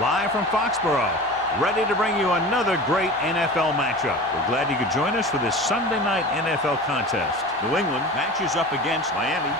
live from Foxborough, ready to bring you another great NFL matchup. We're glad you could join us for this Sunday night NFL contest. New England matches up against Miami.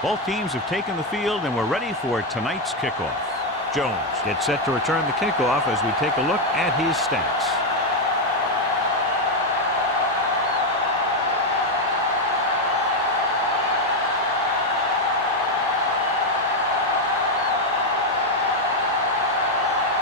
Both teams have taken the field, and we're ready for tonight's kickoff. Jones gets set to return the kickoff as we take a look at his stats.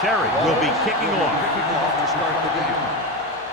Terry will be kicking off. To start the game.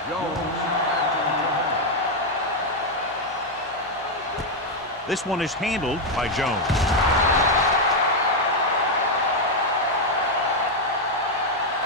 Jones. This one is handled by Jones.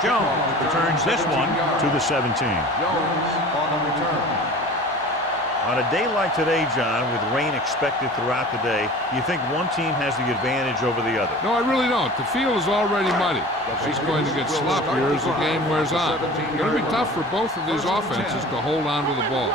Jones returns this one to the 17. Jones on the return. On a day like today, John, with rain expected throughout the day, you think one team has the advantage over the other? No, I really don't. The field is already muddy. It's going to get sloppier as the game wears on. It's going to be tough for both of these offenses to hold on to the ball.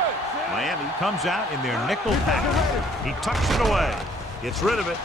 Miami comes out in their nickel package. He tucks it away, gets rid of it,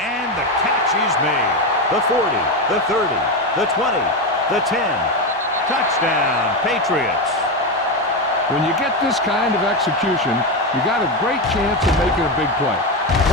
and the catch is made. The 40, the 30, the 20, the 10. Touchdown, Patriots. When you get this kind of execution, you got a great chance of making a big play.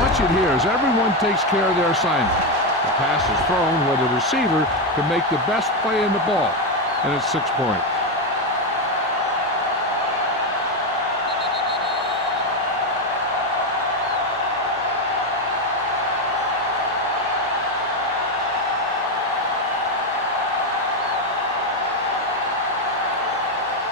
Watch it here as everyone takes care of their assignment. The pass is thrown where the receiver can make the best play in the ball, and it's 6 points.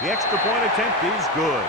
The extra point attempt is good.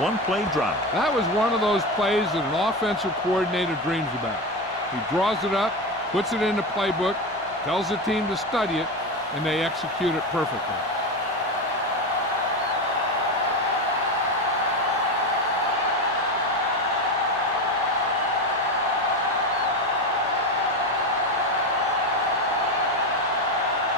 One play drive. That was one of those plays that an offensive coordinator dreams about. He draws it up, puts it in the playbook, tells the team to study it, and they execute it perfectly.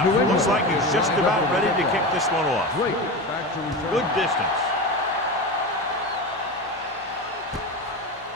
Looks like he's just about ready to kick this one off. Good distance.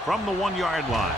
From the 1-yard line.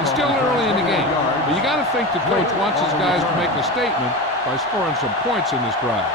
It's still early in the game, but you got to think the coach wants his guys to make a statement by scoring some points in this drive.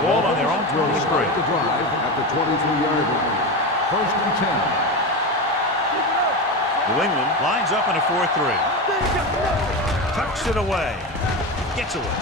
Ball on their own 23. The drive at the 23-yard line. First and 10. New England lines up in a 4-3. Tucks it away. Gets away.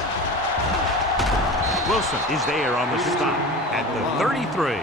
Wilson is there on the stop at the 33.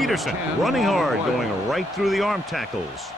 Peterson running hard, going right through the arm tackles.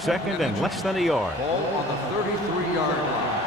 Second and less than a yard. Ball on the 33-yard line.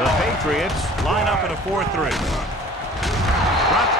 The Patriots line up in a 4-3. Dropped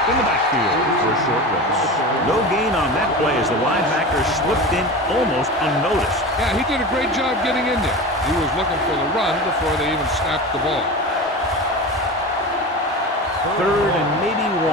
in the backfield for a short loss. No gain on that play as the linebacker slipped in almost unnoticed. Yeah, he did a great job getting in there. He was looking for the run before they even snapped the ball. Third and maybe 1.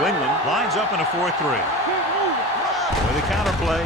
New England lines up in a 4-3. With a counter play.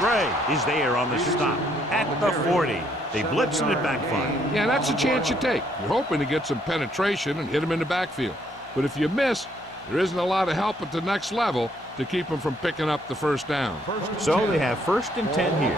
Gray is there on the stop at the 40. They blitz and it backfire. Yeah, that's a chance you take. You're hoping to get some penetration and hit him in the backfield. But if you miss, there isn't a lot of help at the next level to keep him from picking up the first down. So they have first and 10 here.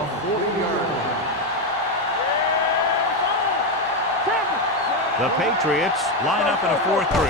The Patriots line up in a 4-3.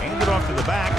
Hand it off to the back.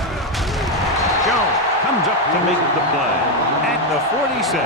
Jones comes up to make the play at the 46.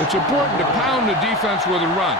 It's important to pound the defense with a run.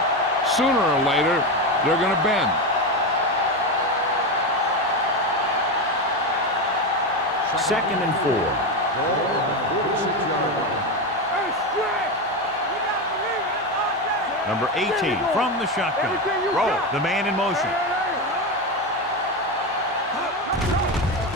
Sooner or later, they're going to bend. Second and 4. Number 18 from the shotgun. Roll the man in motion.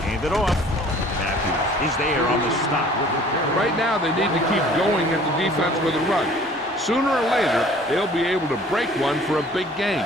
Hand it off. Matthews is there on the stop. Right now, they need to keep going at the defense with a run. Sooner or later, they'll be able to break one for a big gain.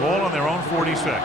Ball on their own 46.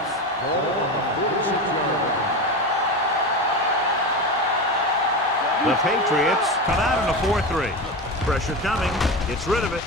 The Patriots come out in a 4-3. Pressure coming. Gets rid of it.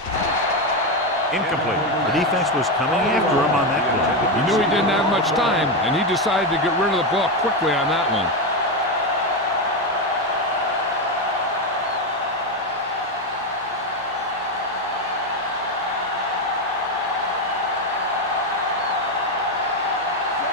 Incomplete. The defense was coming after him on that play. He knew he didn't have much time, and he decided to get rid of the ball quickly on that one.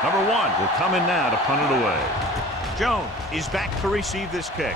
Number 1 will come in now to punt it away. Jones is back to receive this kick.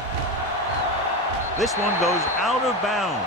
This one goes out of bounds.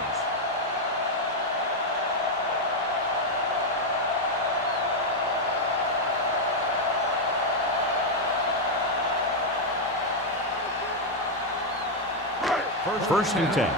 First and 10.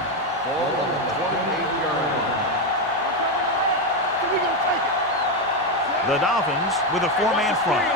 Ball on the 28-yard line. The Dolphins with a 4-man front.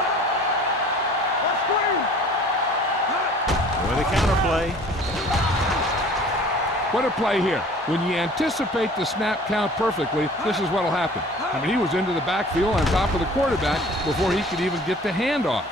With a counter play. What a play here. When you anticipate the snap count perfectly, this is what will happen. I mean, he was into the backfield on top of the quarterback before he could even get the handoff.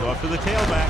Off to the tailback.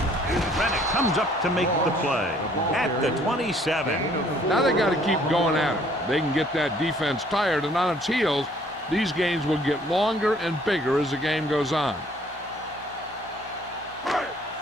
Rennick comes up to make the play at the 27. Now they got to keep going at it. They can get that defense tired, and on its heels, these games will get longer and bigger as the game goes on.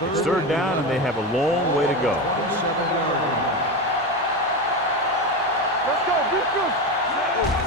It's third down, and they have a long way to go.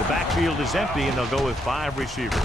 The backfield is empty, and they'll go with 5 receivers.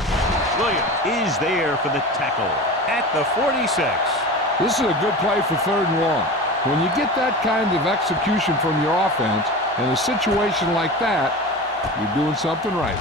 Williams is there for the tackle at the 46. This is a good play for third and long. When you get that kind of execution from your offense in a situation like that, you're doing something right.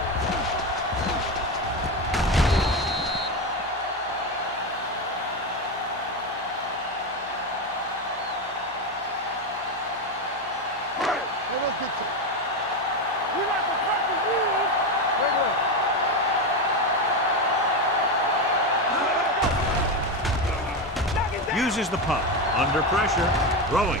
Uses the pump. Under pressure. Throwing.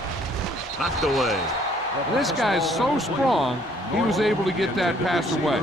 Knocked away. This guy's so strong, he was able to get that pass away.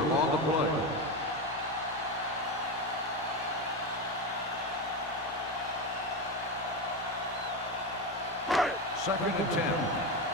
Second and 10.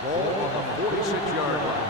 Ball on the 46-yard line.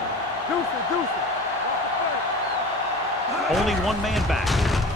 Only one man back.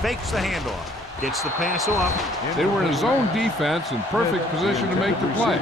Fakes the handoff. Gets the pass off. They were in his own defense in perfect position to make the play.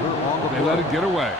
They let it get away.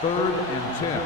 Third and 10.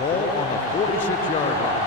Ball on the 46-yard line.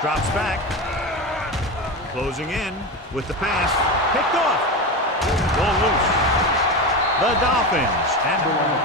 Drops back. Closing in with the pass. Picked off. Ball loose. The Dolphins. And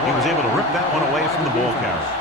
he was able to rip that one away from the ball carrier.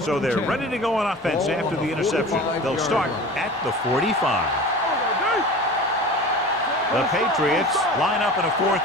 So they're ready to go on offense after the interception. They'll start at the 45. The Patriots line up in a 4-3.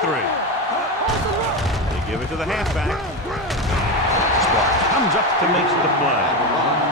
They give it to the halfback. Sparks comes up to make the play.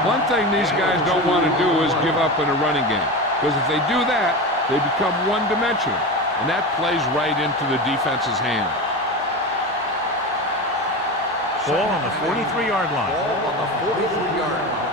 One thing these guys don't want to do is give up in a running game. Because if they do that, they become one-dimensional. And that plays right into the defense's hand. Ball on the 43-yard line. Ball on the 43-yard line.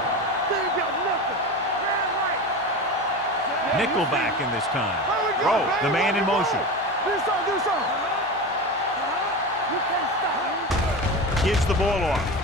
Nickelback in this time. Throw, the man in motion. Gives the ball off.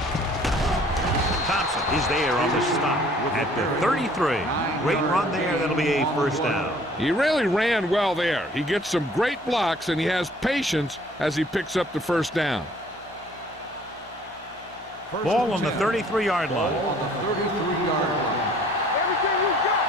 Thompson is there on the stop at the 33. Great run there. That'll be a first down. He really ran well there. He gets some great blocks, and he has patience as he picks up the first down. Ball on the 33-yard line. Ball on the 33-yard line. Everything you got.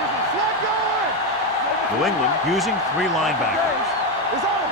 This is flat going. New England using 3 linebackers. It's on.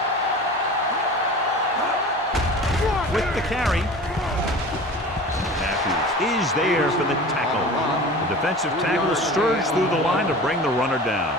With the carry. Matthews is there for the tackle. The defensive tackle surged through the line to bring the runner down.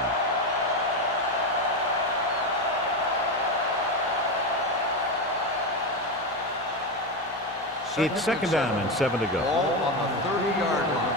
It's second down and 7 to go. Ball on the 30-yard line.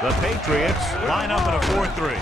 The Patriots line up in a 4-3.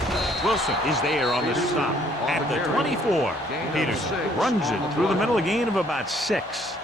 Wilson is there on the stop at the 24. Peterson runs it through the middle, a gain of about 6.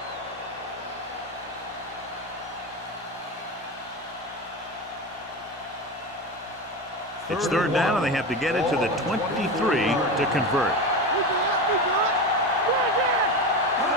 It's third down, and they have to get it to the 23 to convert.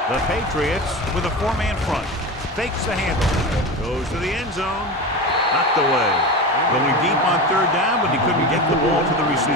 The Patriots with a 4-man front. Fakes the handle. Goes to the end zone. Knocked away. Going deep on third down, but he couldn't get the ball to the receiver.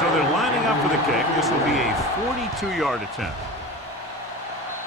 So they're lining up for the kick. This will be a 42-yard attempt.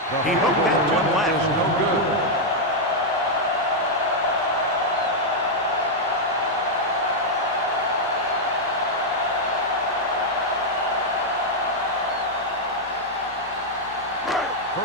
He hooked that one left. No good.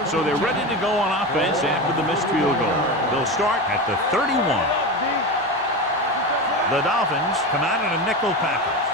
So they're ready to go on offense after the missed field goal. They'll start at the 31. The Dolphins come out in a nickel package.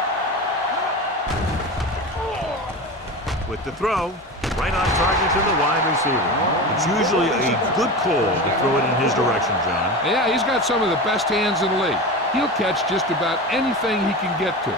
With the throw, right on target to the wide receiver. It's usually a good call to throw it in his direction, John. Yeah, he's got some of the best hands in the league. He'll catch just about anything he can get to.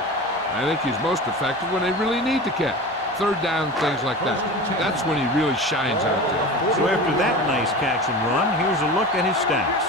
I think he's most effective when they really need to catch. Third down, things like that. That's when he really shines out there. So after that nice catch and run, here's a look at his stats.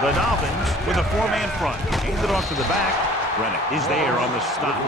The Dolphins with a 4-man front. Hand it off to the back. Rennick is there on the stop.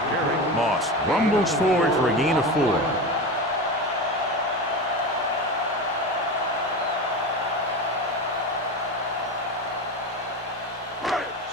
Moss rumbles forward for a gain of 4.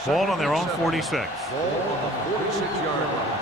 Ball on their own 46. Ball on the 46-yard line.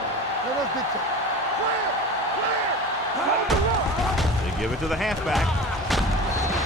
They give it to the halfback.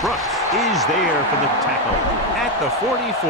Brooks is there for the tackle at the 44.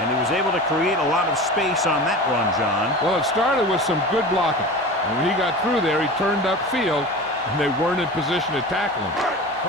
And he was able to create a lot of space on that run, John. Well, it started with some good blocking. And when he got through there, he turned upfield, and they weren't in position to tackle him.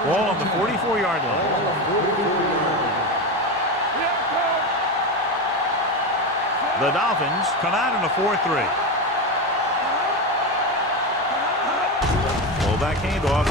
Ball on the 44-yard line. The Dolphins come out in a 4-3. Fullback handoff.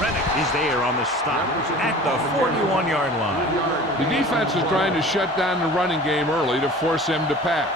Rennick is there on the stop at the 41-yard line. The defense is trying to shut down the running game early to force him to pass.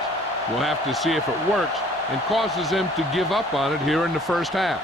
We'll have to see if it works and causes him to give up on it here in the first half.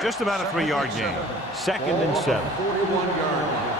Just about a 3-yard gain. Second and 7. 41-yard line.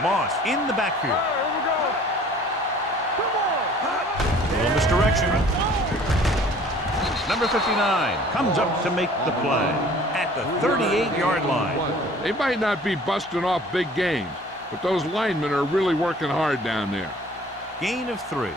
Moss in the backfield. Little misdirection. Number 59 comes up to make the play at the 38-yard line. They might not be busting off big games, but those linemen are really working hard down there. Gain of 3.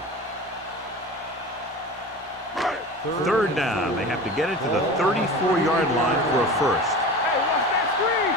Third down. They have to get it to the 34-yard line for a first. Hey, watch that screen.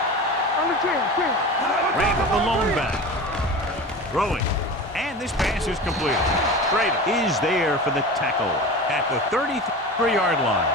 On the 10. Randall, the lone back. Throwing. And this pass is completed. Schrader is there for the tackle at the 33-yard line.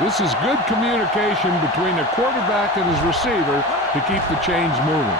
This is good communication between the quarterback and his receiver to keep the chains moving.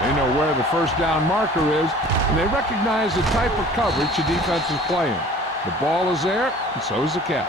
They know where the first down marker is, and they recognize the type of coverage the defense is playing. The ball is there, and so is the catch.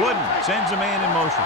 Wooden sends a man in motion.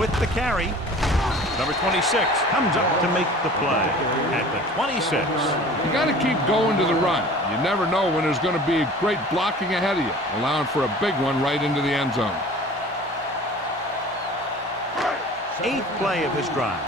With the carry, number 26 comes up to make the play at the 26. You got to keep going to the run. You never know when there's going to be great blocking ahead of you, allowing for a big one right into the end zone. 8th play of this drive.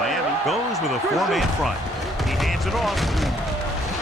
Miami goes with a 4-man front. He hands it off.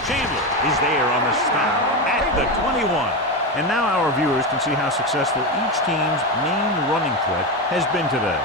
Chandler is there on the stop at the 21. And now our viewers can see how successful each team's main running threat has been today.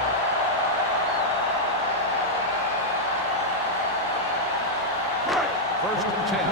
First and 10.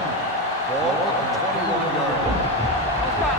Ball on the 21-yard line.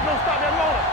No stop that motor.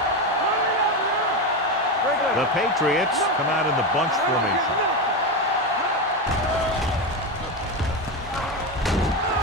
The Patriots come out in the bunch formation.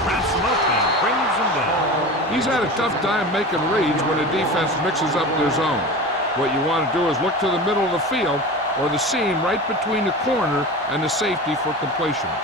Wraps him up and brings him down. He's had a tough time making reads when the defense mixes up their zone. What you want to do is look to the middle of the field or the seam right between the corner and the safety for completions.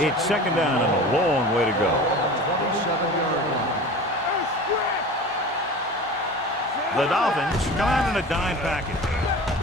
It's second down and a long way to go. 27-yard line. The Dolphins come out in a dime package.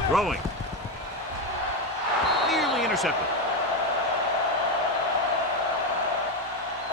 Throwing. Nearly intercepted.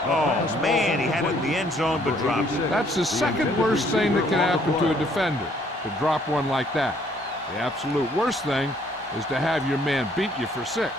Oh, man, he had it in the end zone but dropped it. That's the second worst thing that can happen to a defender, to drop one like that. The absolute worst thing is to have your man beat you for 6.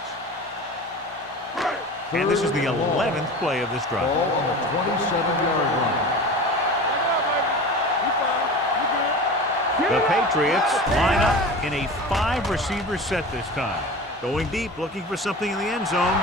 And this is the 11th play of this drive. Ball on the 27-yard line. The Patriots line up in a 5-receiver set this time. Going deep, looking for something in the end zone.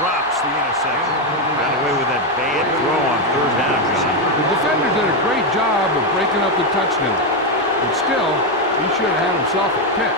Drops the interception. Got away with that bad throw on 3rd down, John. The defender did a great job of breaking up the touchdown. But still, he should have had himself a pick.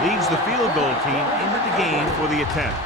Leads the field goal team into the game for the attempt.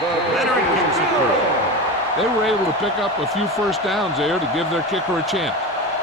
Leonard kicks it through. They were able to pick up a few first downs there to give their kicker a chance.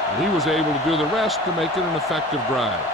And he was able to do the rest to make it an effective drive.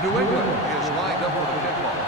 New England is lined up for the kickoff.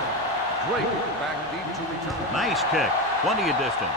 Drake back deep to return. Nice kick. Plenty of distance.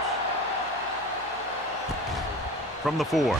From the 4.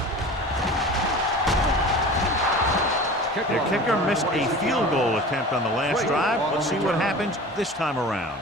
Their kicker missed a field goal attempt on the last drive. Let's see what happens this time around.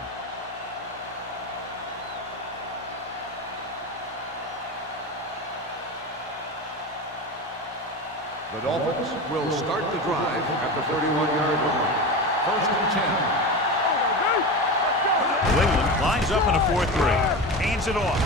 The Dolphins will start the drive at the 31-yard line. First and 10. New England lines up in a 4-3. Hands it off.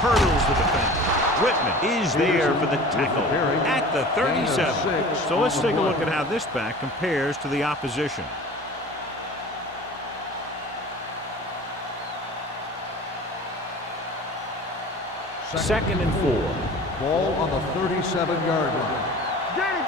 Hurdles the defender. Whitman is there for the tackle at the 37. So let's take a look at how this back compares to the opposition. Second and 4. Ball on the 37-yard line. Danny,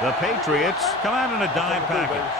The Patriots come out in a dime package.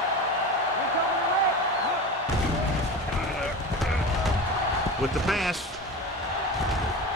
With the pass.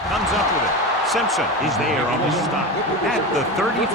Comes up with it. Simpson is there on the stop at the 34.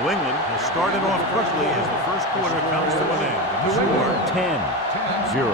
New England has started off quickly as the first quarter comes to an end. The score 10-0.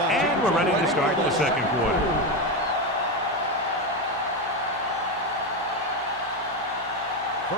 And we're ready to start the second quarter.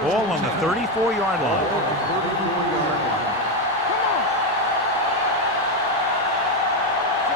Ball on the 34-yard line.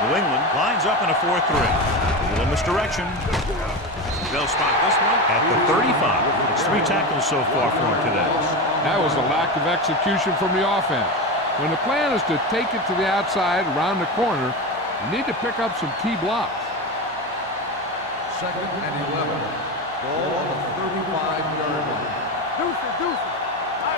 New England lines up in a 4-3. A little misdirection. They'll spot this one at the 35. It's 3 tackles so far for him today. That was a lack of execution from the offense. When the plan is to take it to the outside around the corner, you need to pick up some key blocks. Second and 11. Ball on the 35-yard line.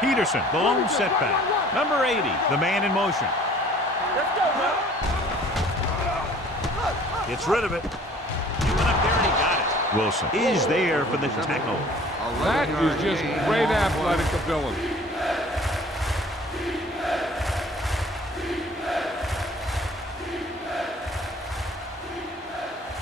Peterson, the lone setback. Number 80, the man in motion. Let's go, man. Gets rid of it. He went up there and he got it. Wilson is there for the tackle. That is just great athletic ability.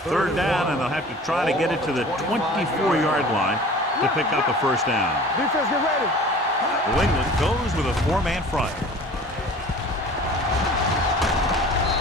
Third down, and they'll have to try to get it to the 24-yard line to pick up a first down. Defense, get ready. New England goes with a four-man front.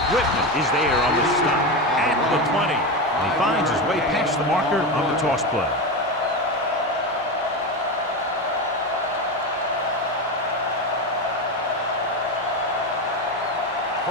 Whitman is there on the stop at the 20. And he finds his way past the marker on the toss play.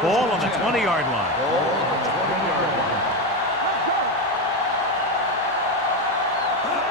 Ball on the 20-yard line.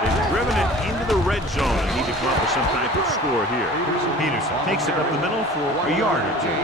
They've driven it into the red zone and need to come up with some type of score here. Peterson takes it up the middle for a yard or two.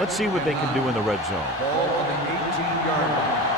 Let's see what they can do in the red zone. Ball on the 18-yard line.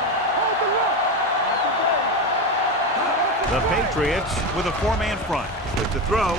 The Patriots with a four-man front. With the throw,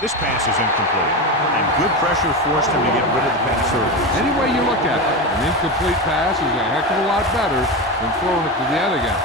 this pass is incomplete. And good pressure forced him to get rid of the pass early. Any way you look at it, an incomplete pass is a heck of a lot better than throwing it to the end again.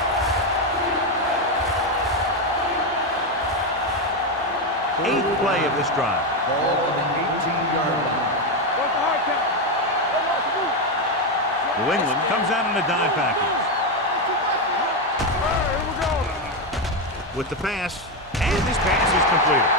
Eighth play of this drive. Ball on the 18-yard line. New England comes out in a dime package. With the pass, and this pass is completed.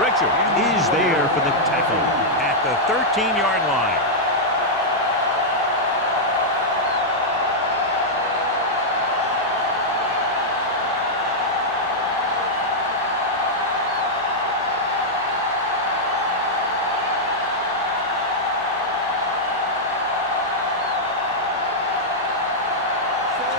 Richard is there for the tackle at the 13-yard line.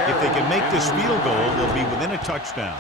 If they can make this field goal, they'll be within a touchdown.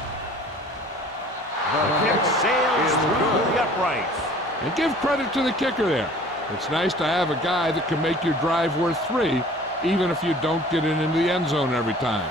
The kick sails through the uprights. And give credit to the kicker there. It's nice to have a guy that can make your drive worth 3, even if you don't get it into the end zone every time.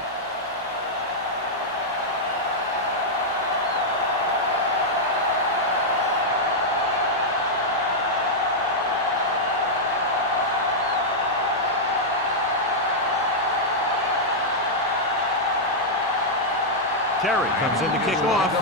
Terry comes in to kick off.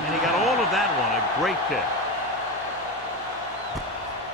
And he got all of that one, a great kick.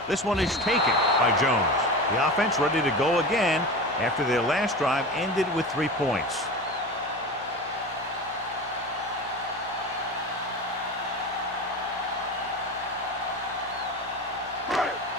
This one is taken by Jones. The offense ready to go again after their last drive ended with 3 points.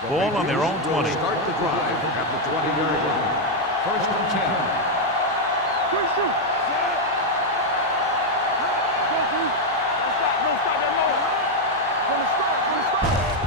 Ball on their own 20. Start the drive at the 20-yard line. First and 10.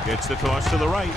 Gets the toss to the right.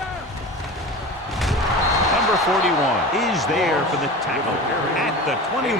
Number 41 is there for the tackle at the 21.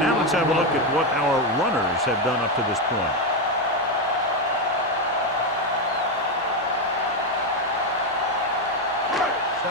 Now let's have a look at what our runners have done up to this point.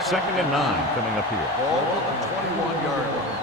Second and 9 coming up here. Ball on the 21-yard line.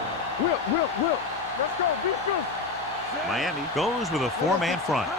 Will. Let's go, defense. Miami goes with a four-man front.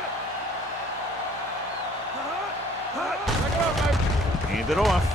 Hand it off.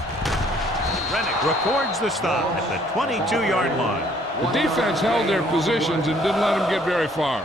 Rennick records the stop at the 22-yard line. The defense held their positions and didn't let them get very far.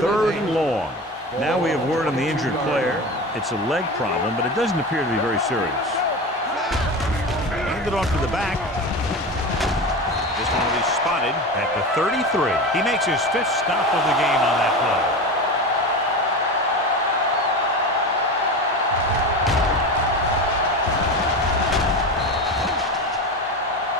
Third and long. Now we have word on the injured player. It's a leg problem, but it doesn't appear to be very serious. Hand it off to the back. This one will be spotted at the 33. He makes his 5th stop of the game on that play.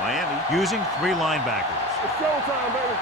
Miami using 3 linebackers. It's showtime, baby.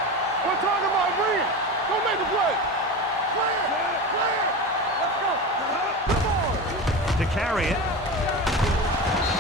We're talking about bringing. Go make the play. Play it. Let's go. Come on. To carry it.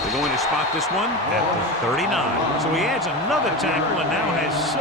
They're going to spot this one at the 39. So he adds another tackle and now has 6.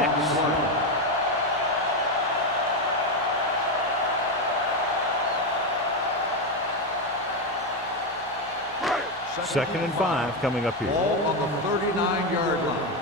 2nd and 5 coming up here. Ball on the 39-yard line.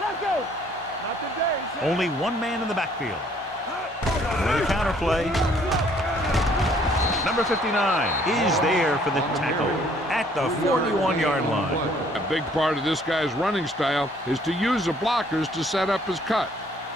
Let's go. Not today. Only one man in the backfield. And the counter play. Number 59 is there for the tackle at the 41-yard line. A big part of this guy's running style is to use the blockers to set up his cut,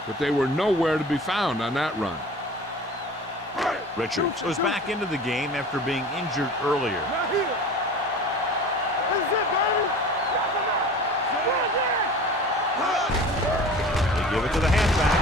but they were nowhere to be found on that run. Richards was back into the game after being injured earlier. Not here. This is it, baby. They give it to the halfback.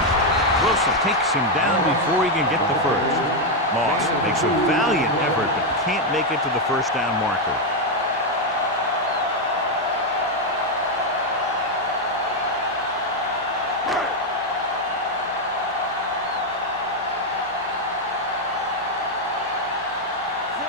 Wilson takes him down before he can get the first. Moss makes a valiant effort but can't make it to the first down marker.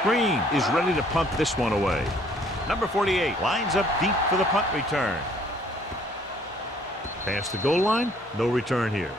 Green is ready to punt this one away. Number 48 lines up deep for the punt return. Past the goal line, no return here.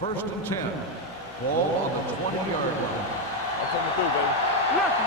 First and 10. Ball on the 20-yard line. That's what we do, baby. Left.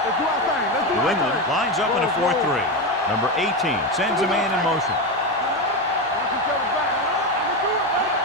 Let's do our thing. Let's do New our England thing. lines up in a 4-3. Number 18 sends a man in motion. Watch each other back. Let's do it, baby.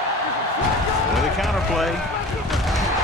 With a counter play.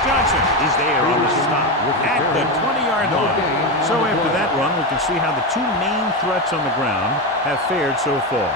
Johnson is there on the stop at the 20-yard line. So after that run, we can see how the two main threats on the ground have fared so far.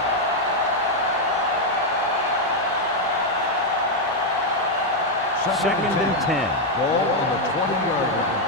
Second and 10. Ball on the 20-yard line.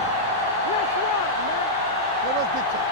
Let's run, man. Let's get to it.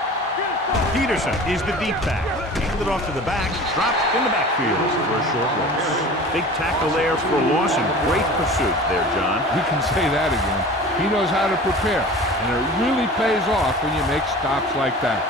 Peterson is the deep back. Handed off to the back. Dropped in the backfield for a short loss. Big tackle there for a loss and great pursuit there, John. You can say that again. He knows how to prepare, and it really pays off when you make stops like that.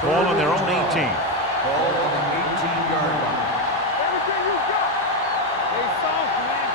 Ball on their own 18. Ball on the 18-yard line. Everything you got. Stay soft, man.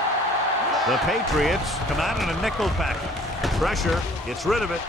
The Patriots come out in a nickel package. Pressure, gets rid of it.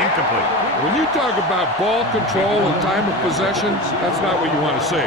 Incomplete. When you talk about ball control and time of possession, that's not what you want to see.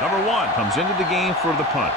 Number 1 comes into the game for the punt.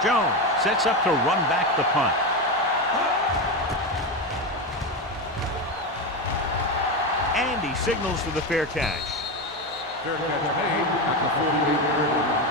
Jones sets up to run back the punt. And he signals for the fair catch. Fair catch made at the 48-yard line.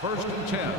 First and 10.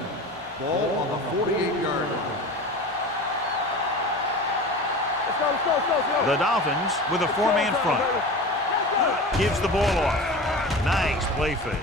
Ball on the 48-yard line. Let's go. The Dolphins with a 4-man front. Gives the ball off. Nice play fake.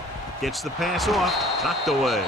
Gets the pass off. Knocked away.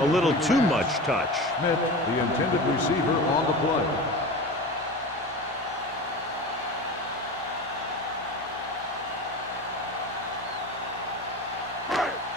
A little too much touch. Smith, the intended receiver, on the play.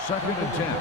Second and 10.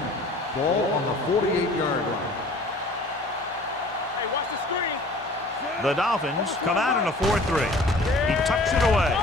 Ball on the 48-yard line. Hey, watch the screen. The Dolphins come out in a 4-3. He tucks it away.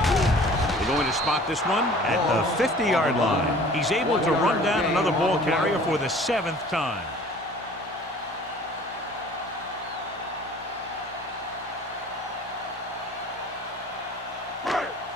They're going to spot this one at the 50-yard line. He's able to run down another ball carrier for the 7th time.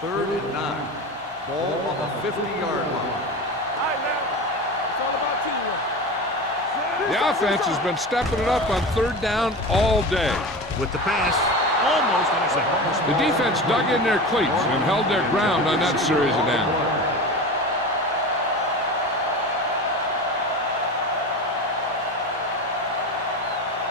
Third and 9. Ball on the 50-yard line. All right, now. It's all about teamwork. The offense has been stepping it up on 3rd down all day. With the pass, almost intercepted. The defense dug in their cleats and held their ground on that series of downs.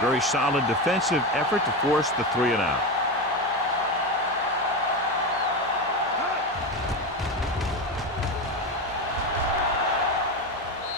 Very solid defensive effort to force the 3-and-out.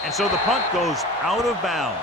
And so the punt goes out of bounds.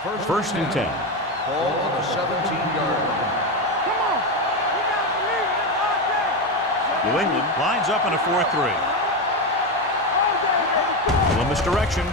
First and 10. Ball on the 17-yard line. Come on. You got to believe it. It's our day. New England lines up in a 4-3. Columbus direction.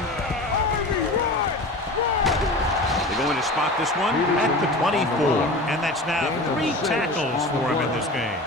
They're going to spot this one at the 24. And that's now 3 tackles for him in this game.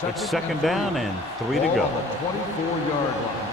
It's second down and 3 to go. 24-yard line.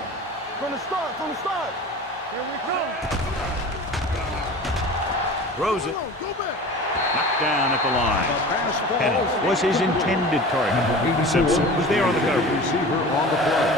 From the start. Here we come. Throws it. Go back. Knocked down at the line. Penny was his intended target. Simpson was there on the coverage. Receiver on the play.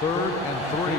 Third and 3.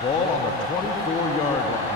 Ball on the 24-yard line.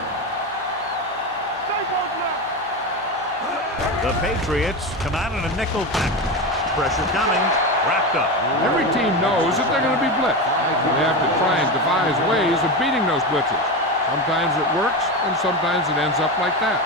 The Patriots come out in a nickel package. Pressure coming. Wrapped up. Every team knows that they're going to be blitzed. They have to try and devise ways of beating those blitzes. Sometimes it works, and sometimes it ends up like that.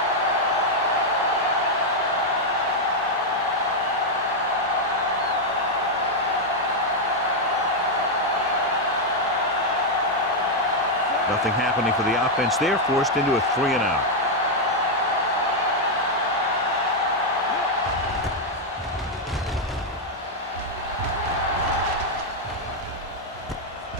Nothing happening for the offense. They're forced into a 3-and-out.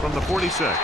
From the 46.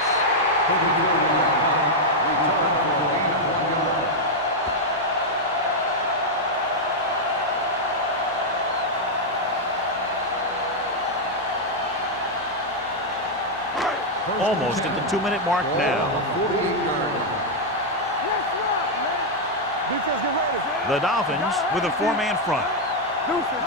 Almost at the 2-minute mark now. The Dolphins with a 4-man front. Deuce it.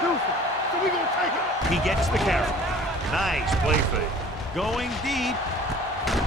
So we gonna take it. He gets the carry. Nice play fake. Going deep.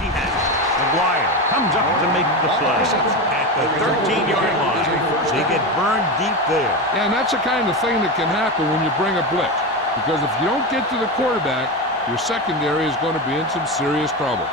He has it. McGuire comes up to make the play at the 13-yard line. They get burned deep there. Yeah, and that's the kind of thing that can happen when you bring a blitz. Because if you don't get to the quarterback, your secondary is going to be in some serious trouble.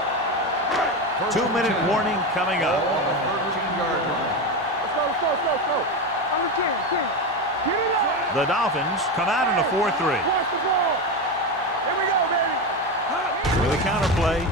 2-minute warning coming up. On the 13-yard line. Let's go. I'm the king. Get it up. The Dolphins come out in a 4-3. Watch the ball. Here we go, baby. With a counterplay.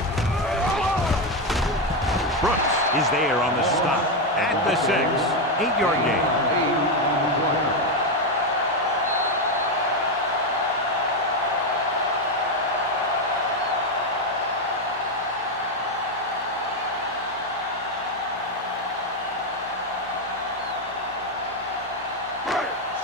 Brooks is there on the stop at the 6. 8-yard gain.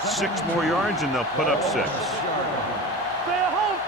Six more yards and they'll put up 6. Stay at home.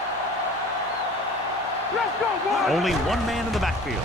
Let's go, boy. Only one man in the backfield.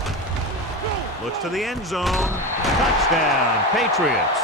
Looks to the end zone. Touchdown, Patriots.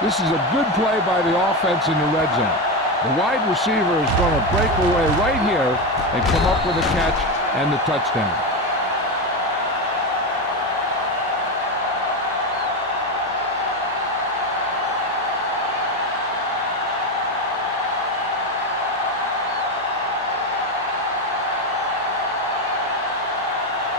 This is a good play by the offense in the red zone. The wide receiver is going to break away right here and come up with a catch and the touchdown.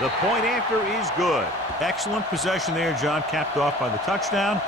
The point after is good. Excellent possession there, John, capped off by the touchdown.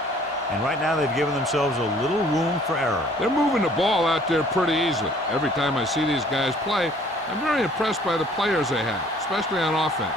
And right now they've given themselves a little room for error. They're moving the ball out there pretty easily. Every time I see these guys play, I'm very impressed by the players they have, especially on offense.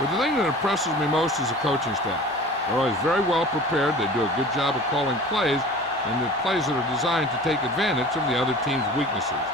But the thing that impresses me most is the coaching staff. They're always very well prepared. They do a good job of calling plays, and the plays that are designed to take advantage of the other team's weaknesses.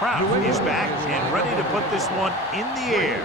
Kraft is back and ready to put this one in the air.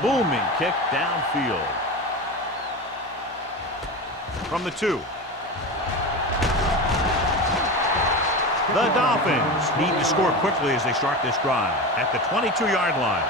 Booming kick downfield. From the 2. The Dolphins need to score quickly as they start this drive at the 22-yard line.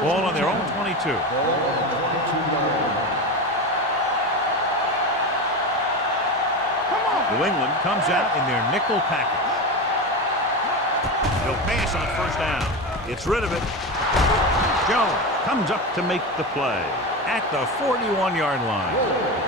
Ball on their own 22. New England comes out in their nickel package. He'll pass on first down. Gets rid of it. Jones comes up to make the play at the 41-yard line.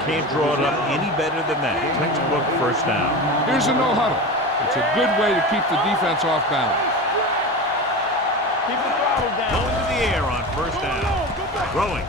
Can't draw it up any better than that. Textbook first down. Here's a no huddle. It's a good way to keep the defense off balance. Keep the throttle down. Going to the air on first down. Throwing.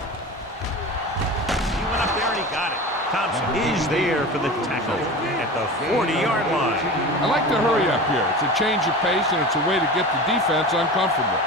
He went up there and he got it. Thompson is there for the tackle at the 40-yard line. I like to hurry up here. It's a change of pace, and it's a way to get the defense uncomfortable.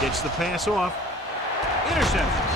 Gets the pass off. Interception.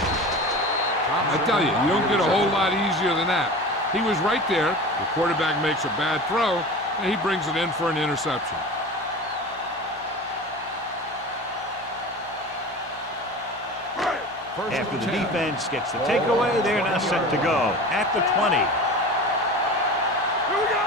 I tell you, you don't get a whole lot easier than that. He was right there. The quarterback makes a bad throw, and he brings it in for an interception. After the defense gets the takeaway, they're now set to go at the 20. Here we go.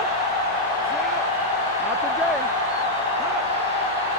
Not today.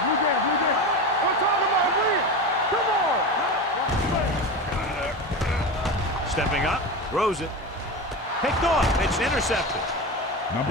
Blue game, blue game. We're talking about win. Come on. Stepping up, throws it. Picked off. It's intercepted.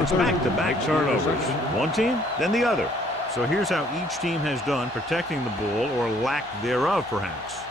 It's back-to-back turnovers. One team, then the other. So here's how each team has done protecting the ball, or lack thereof, perhaps.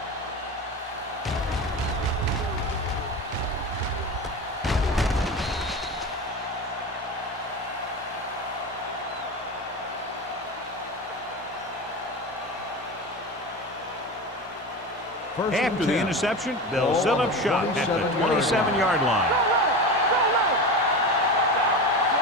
After the interception, they'll set up shop at the 27-yard line.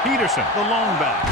Peterson, the long back.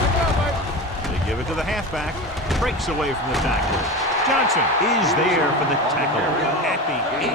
They give it to the halfback. Breaks away from the tackle. Johnson is there for the tackle at the 18.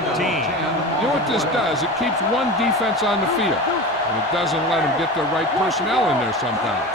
You know what this does? It keeps one defense on the field, and it doesn't let them get the right personnel in there sometimes.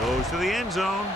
Goes to the end zone.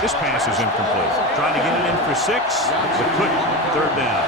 This pass is incomplete. Trying to get it in for 6, but couldn't. Third down.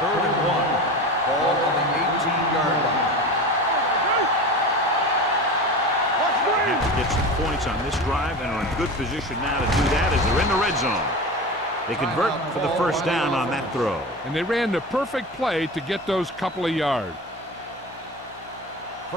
Third and 1. Ball on the 18-yard line. Have to get some points on this drive and are in good position now to do that as they're in the red zone. They convert for the first down on that throw. And they ran the perfect play to get those couple of yards.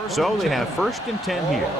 So they have first and 10 here. So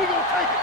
we gonna take it.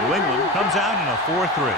New England comes out in a 4-3.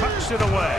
Tucks it away.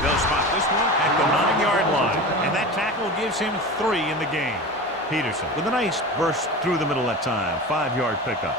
They'll spot this one at the 9-yard line. And that tackle gives him 3 in the game. Peterson with a nice burst through the middle that time. 5-yard pickup.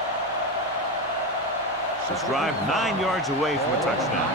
This drive 9 yards away from a touchdown.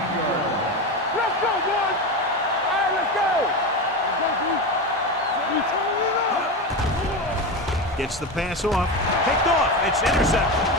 Let's go, boys. All right, let's go. Gets the pass off. Picked off. It's intercepted.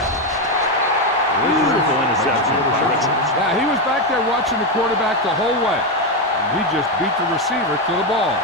Beautiful interception by Richards. Yeah, he was back there watching the quarterback the whole way. And he just beat the receiver to the ball.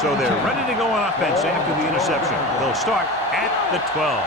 So they're ready to go on offense after the interception. They'll start at the 12.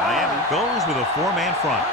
Miami goes with a 4-man front.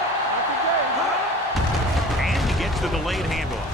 And he gets the delayed handoff.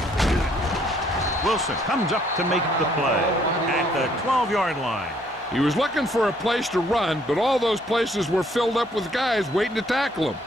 Wilson comes up to make the play at the 12-yard line. He was looking for a place to run, but all those places were filled up with guys waiting to tackle him.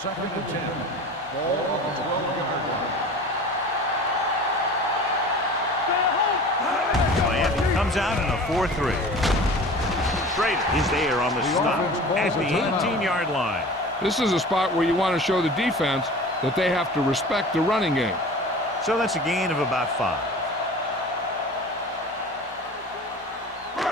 Second and 10. Ball on the 12-yard line. Miami comes out in a 4-3. Schrader is there on the stop at the 18-yard line. This is a spot where you want to show the defense that they have to respect the running game. So that's a gain of about 5.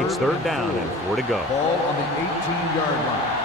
It's third down and 4 to go. Ball on the 18-yard line.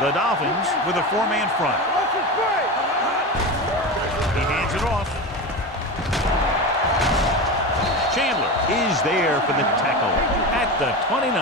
The Dolphins with a 4-man front. He hands it off. Chandler is there for the tackle at the 29.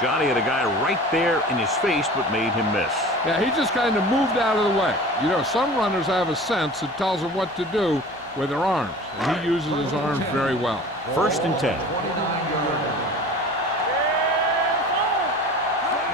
Johnny had a guy right there in his face, but made him miss. Yeah, he just kind of moved out of the way. You know, some runners have a sense that tells them what to do with their arms, and he uses his arms very well. 1st and 10.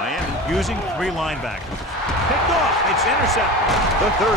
Miami using 3 linebackers. Picked off. It's intercepted. The 30.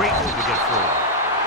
Great move to get through.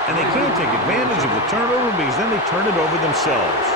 And they can't take advantage of the turnover because then they turn it over themselves.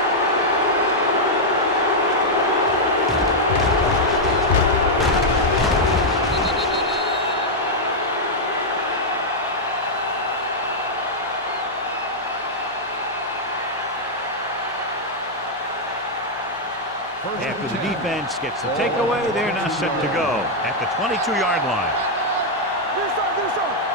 After the defense gets the takeaway, they're now set to go at the 22-yard line.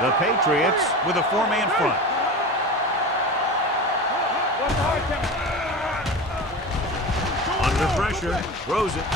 The Patriots with a 4-man front. Under pressure, throws it.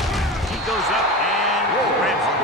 He goes up and grabs it.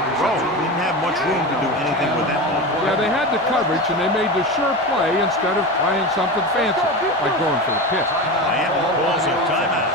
Didn't have much room to do anything with that one. Yeah, they had the coverage, and they made the sure play instead of trying something fancy, like going for a pitch. Miami calls a timeout.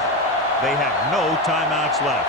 They have no timeouts left.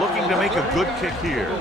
Looking to make a good kick here. The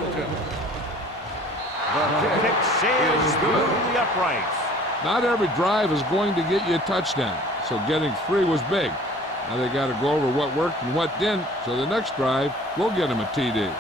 kick sails through the uprights. Not every drive is going to get you a touchdown, so getting 3 was big. Now they got to go over what worked and what didn't, so the next drive will get them a TD.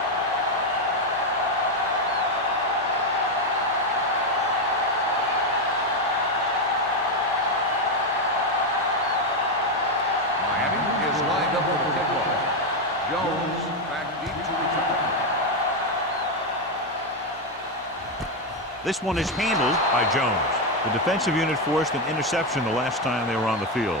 This one is handled by Jones. The defensive unit forced an interception the last time they were on the field.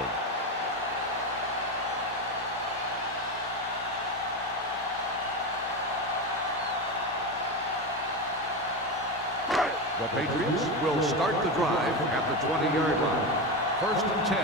The Patriots will start the drive at the 20-yard line. 1st and 10.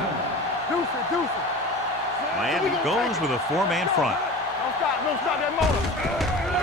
Miami goes with a 4-man front. Don't stop that motor.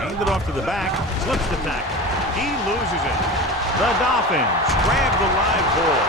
Handed off to the back, slips the tackle. He loses it. The Dolphins grab the live ball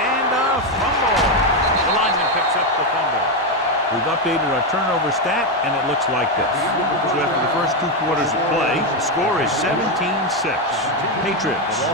and a fumble. The lineman picks up the fumble. We've updated our turnover stat, and it looks like this. So after the first 2 quarters of play, the score is 17-6. Patriots.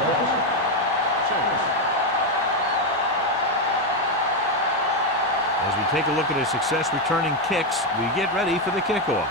As we take a look at his success returning kicks, we get ready for the kickoff.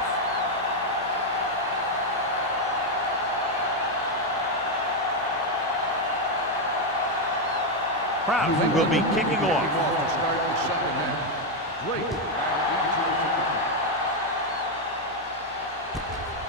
Proud will be kicking off.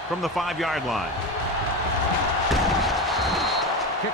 From the 5-yard line.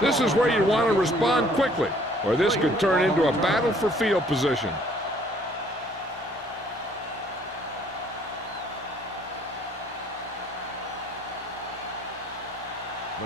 This is where you want to respond quickly, or this could turn into a battle for field position.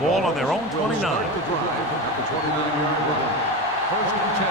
Ball on their own 29. 1st and 10.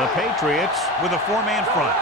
The Patriots with a 4-man front.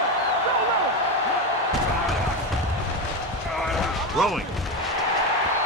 Throwing.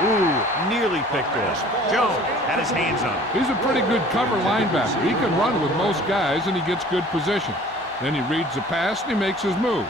Ooh, nearly picked off. Jones had his hands on it. He's a pretty good cover linebacker. He can run with most guys, and he gets good position. Then he reads the pass, and he makes his move.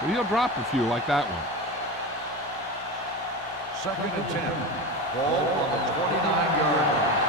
But he'll drop a few like that one. 2nd and 10. Ball on the 29-yard line.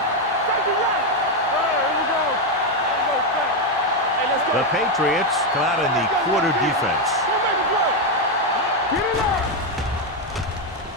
The Patriots come out in the quarter defense.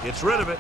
Gets rid of it.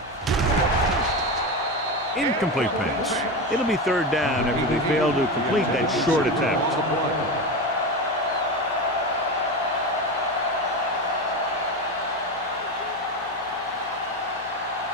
Incomplete pass. It'll be 3rd down after they fail to complete that short attempt.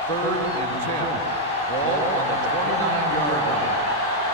Third and 10. Ball on the 29-yard line.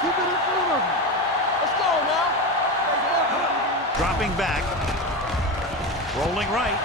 Keep it in front of you. Let's go now. Dropping back. Rolling right.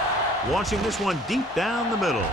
Launching this one deep down the middle.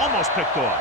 almost picked off.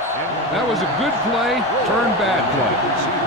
That was a good play, turned bad play.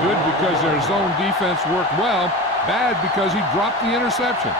Good because their zone defense worked well. Bad because he dropped the interception.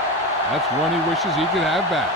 That's one he wishes he could have back.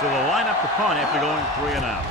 So they'll line up the punt after going 3 and out.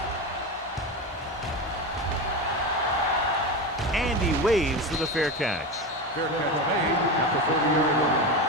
And he waves for the fair catch. Fair catch made at the 30-yard line.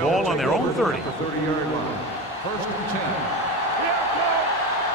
Ball on their own 30. At the 30-yard line. First and 10.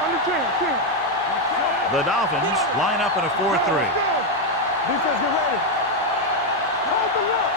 Under 10. The Dolphins line up in a 4-3. Defense, get ready. Hold the look.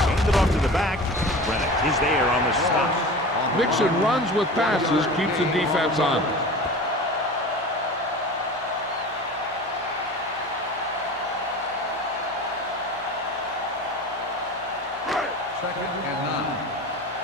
Hand it off to the back. Brennan is there on the stop. Mixon runs with passes, keeps the defense on. Second and 9.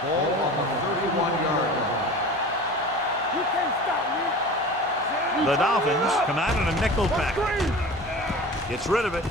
Ball on the 31-yard line. You can't stop me. The Dolphins come out in a nickel package. Gets rid of it.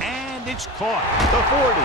And it's caught. The 40.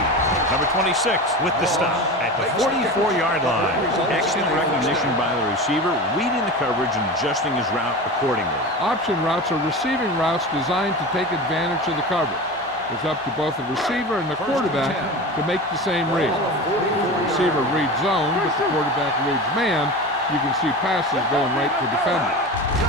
Number 26 with the stop at the 44-yard line. Excellent recognition by the receiver, reading the coverage and adjusting his route accordingly. Option routes are receiving routes designed to take advantage of the coverage. It's up to both the receiver and the quarterback to make the same read. The receiver reads zone, but the quarterback reads man. You can see passes going right to defender.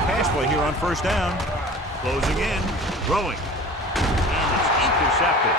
Pass play here on first down. Closing in, throwing. And it's intercepted.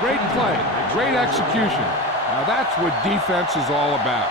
Great play, great execution. Now that's what defense is all about.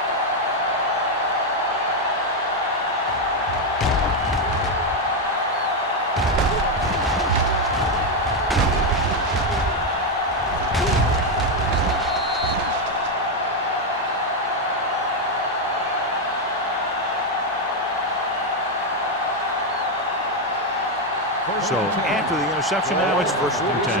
So after the interception now, it's first and 10.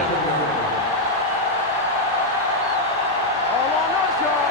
All on us, y'all.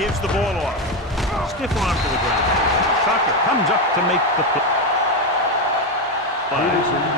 Gives the ball off. Stiff arm to the ground. Tucker comes up to make the play.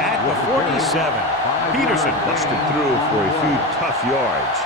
At the 47. Peterson busted through for a few tough yards.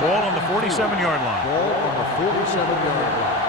Ball on the 47-yard line. Ball on the 47-yard line.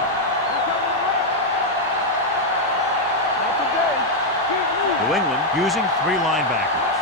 New England using 3 linebackers.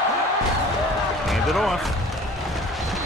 Hand it off.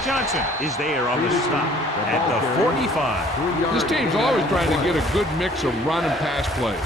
Johnson is there on the stop at the 45. This team's always trying to get a good mix of run and pass plays.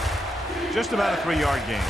Just about a 3-yard gain.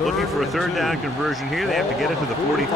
Looking for a third down conversion here. They have to get it to the 43.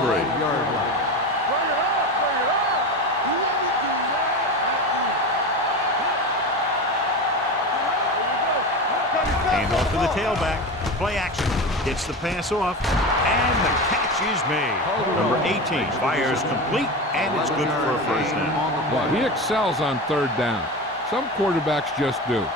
Hand off to the tailback. Play action. Gets the pass off. And the catch is made. Number 18 fires complete, and it's good for a first down. Well, he excels on third down. Some quarterbacks just do.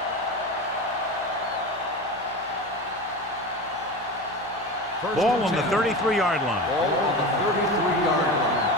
Ball on the 33-yard line. Ball on the 33-yard line.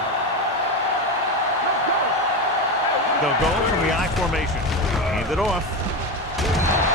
They'll go from the I formation. Hand it off.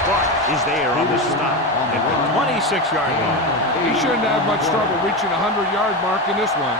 Clark is there on the stop at the 26-yard line. He shouldn't have much trouble reaching the 100-yard mark in this one.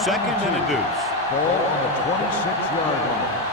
Second and a deuce. Ball on the 26-yard line.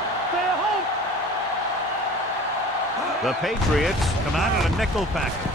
The Patriots come out in a nickel package.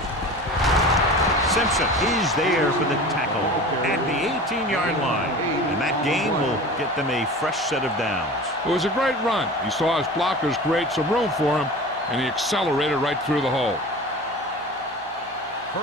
Simpson is there for the tackle at the 18-yard line. And that gain will get them a fresh set of downs. It was a great run. He saw his blockers create some room for him, and he accelerated right through the hole.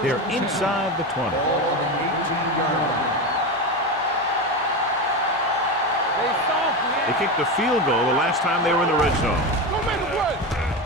They're inside the 20. Ball on the 18-yard line. They kicked a field goal the last time they were in the red zone. Don't make a play.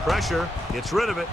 Pressure, gets rid of it.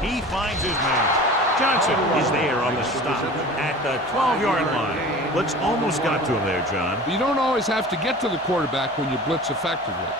He finds his man. Johnson is there on the stop at the 12-yard line. Blitz almost got to him there, John. You don't always have to get to the quarterback when you blitz effectively.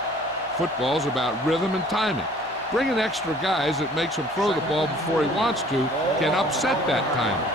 Football's about rhythm and timing. Bringing extra guys that makes him throw the ball before he wants to can upset that timing.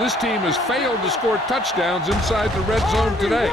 This team has failed to score touchdowns inside the red zone today.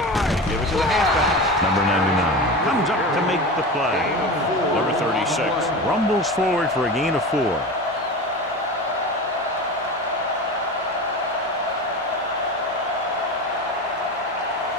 Give it to the halfback. Number 99 comes up to make the play. Number 36 rumbles forward for a gain of 4.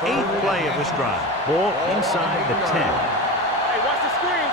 Eighth play of this drive. Ball inside the 10. Hey, watch the screen.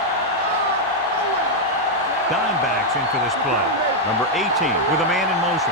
Dime backs in for this play. Number 18 with a man in motion.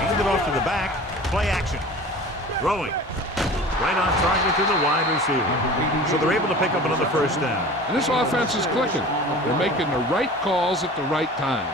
Handed off to the back. Play action. Throwing. Right on target to the wide receiver. So they're able to pick up another first down. And this offense is clicking. They're making the right calls at the right time.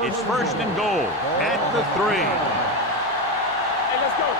It's first and goal at the 3. Hey, let's go.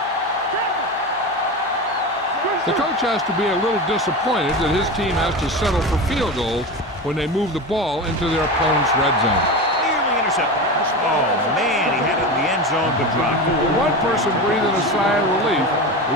The coach has to be a little disappointed that his team has to settle for field goals when they move the ball into their opponent's red zone. Clearly intercepted. Oh, man, he had it in the end zone but dropped it. The one person breathing a sigh of relief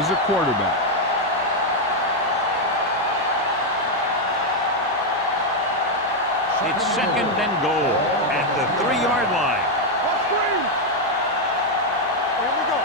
is the quarterback. It's second and goal at the 3-yard line. Here we go.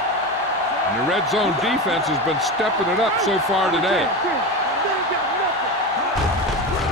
And the red zone defense has been stepping it up so far today.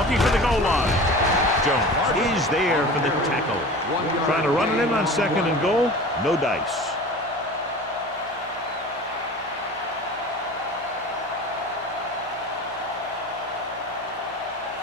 Looking for the goal line. Jones is there for the tackle. Trying to run it in on second and goal. No dice.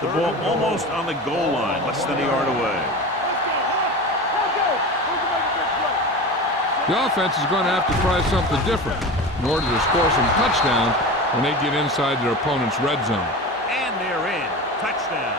The ball almost on the goal line, less than a yard away. The offense is going to have to try something different in order to score some touchdowns when they get inside their opponent's red zone. And they're in. Touchdown.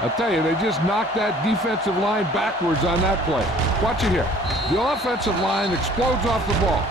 I'll tell you, they just knocked that defensive line backwards on that play. Watch it here. The offensive line explodes off the ball.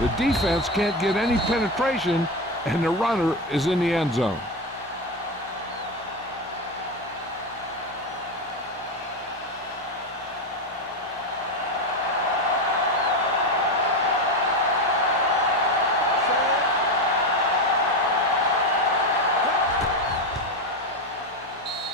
The defense can't get any penetration, and the runner is in the end zone.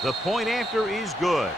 The point after is good.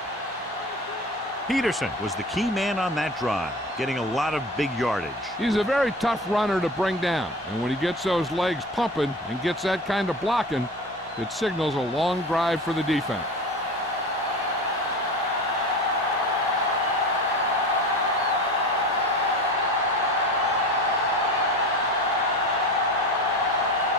Peterson was the key man on that drive, getting a lot of big yardage. He's a very tough runner to bring down, and when he gets those legs pumping and gets that kind of blocking, it signals a long drive for the defense.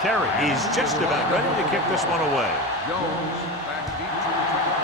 Terry is just about ready to kick this one away. Jones back deep to return.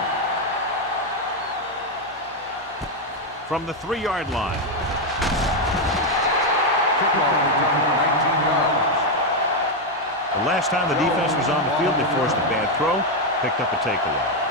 From the 3-yard line. Kickoff return 19 yards. The last time the defense was on the field, they forced a bad throw, picked up a takeaway.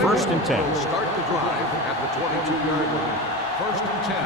First and 10. Start the drive at the 22-yard line. First and 10.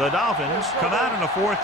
The Dolphins come out in a 4-3. Let's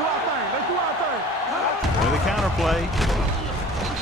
do our thing. Let's do our thing. With a counter play.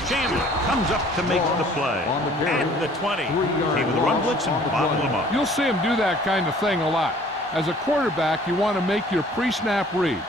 Chandler comes up to make the play. At the 20. Came with a run blitz and bottled him up. You'll see him do that kind of thing a lot. As a quarterback, you want to make your pre-snap read.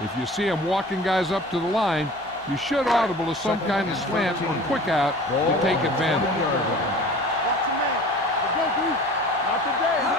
If you see him walking guys up to the line, you should audible to some kind of slant or quick out to take advantage.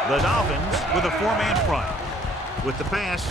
The Dolphins with a 4-man front. With the pass,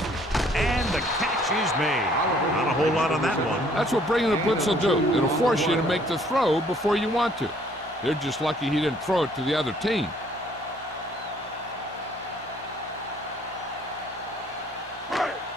and the catch is made. Not a whole lot on that one. That's what bringing the blitz will do. It'll force you to make the throw before you want to. They're just lucky he didn't throw it to the other team.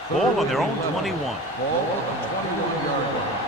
Ball on their own 21. Ball on the 21-yard line.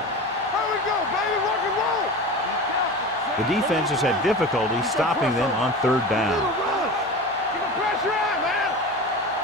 Here we go, baby. Rock and roll. The defense has had difficulty stopping them on third down. Keep the pressure on, man.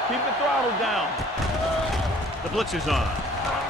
Keep it blitzes on.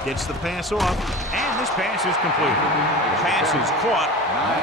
Gets the pass off, and this pass is completed. The pass is caught,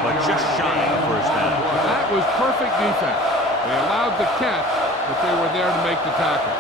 but just shy of first down. That was perfect defense. They allowed the catch, but they were there to make the tackle.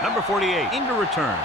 Number 48 into return.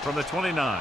From the 29.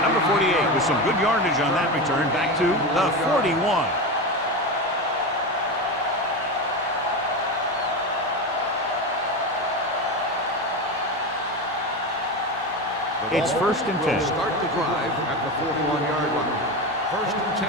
Number 48 with some good yardage on that return back to the 41. It's 1st and 10. Start the drive at the 41-yard line. 1st and 10.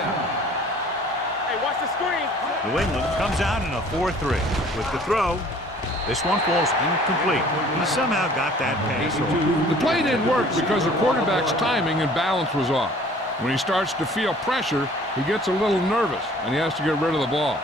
Hey, watch the screen. New England comes out in a 4-3. With the throw, this one falls incomplete. He somehow got that pass off. The play didn't work because the quarterback's timing and balance was off. When he starts to feel pressure, he gets a little nervous, and he has to get rid of the ball.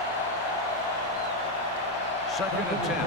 2nd and 10.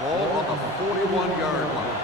Ball on the 41-yard line.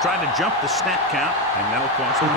Trying to jump the snap count, and that'll cost him.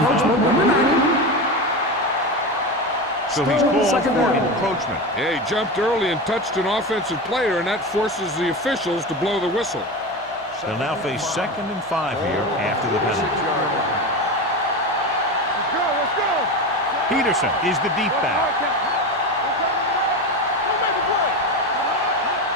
So he's called for encroachment. Yeah, he jumped early and touched an offensive player, and that forces the officials to blow the whistle. They'll now face 2nd and 5 here after the penalty. Let's go. Peterson is the deep back.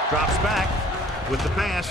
Drops back with the pass.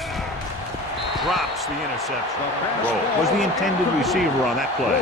Drops the interception. Roll was the intended receiver on that play.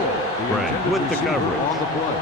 Right, with the coverage. On the play.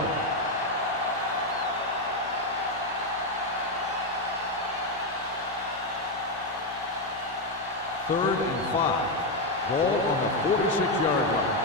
Third and 5. Ball on the 46-yard line.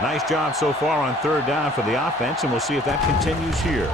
Nice job so far on 3rd down for the offense, and we'll see if that continues here.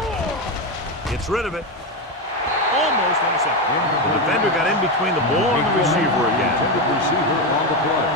Gets rid of it. Almost intercepted. The defender got in between the ball and the receiver again. The receiver on the play.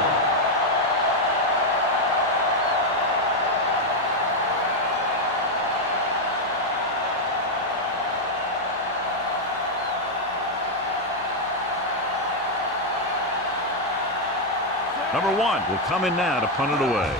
Number 1 will come in now to punt it away.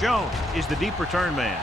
Jones is the deep return man.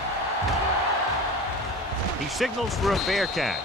He signals for a fair catch.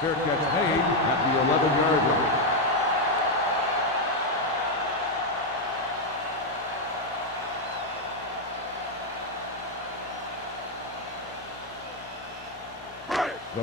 Fair catch made at the 11-yard line.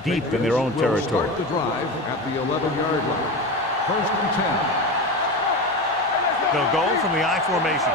Deep in their own territory. Start the drive at the 11-yard line. 1st and 10. They'll go from the I formation.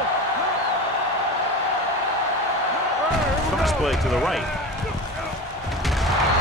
Cross play to the right.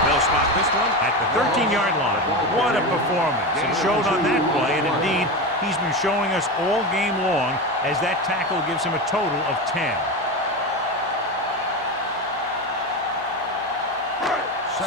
They'll spot this one at the 13-yard line. What a performance. It showed on that play, and indeed, he's been showing us all game long as that tackle gives him a total of 10.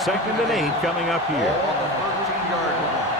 2nd and 8 coming up here. On the 13-yard line.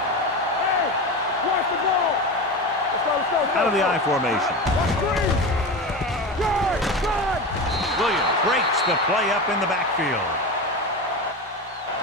Watch the ball. Let's go. Out of the I formation. Williams breaks the play up in the backfield.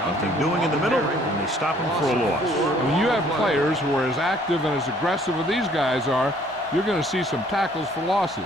Nothing doing in the middle, and they stop him for a loss. When you have players who are as active and as aggressive as these guys are, you're going to see some tackles for losses.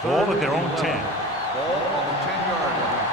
Ball at their own 10. Ball on the 10-yard line.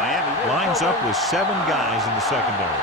Miami lines up with 7 guys in the secondary.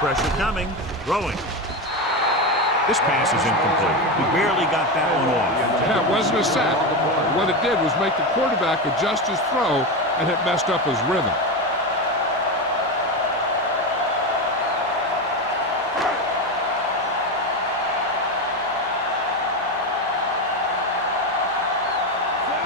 Pressure coming, throwing. This pass is incomplete. He barely got that one off. Yeah, it wasn't a set. What it did was make the quarterback adjust his throw, and it messed up his rhythm.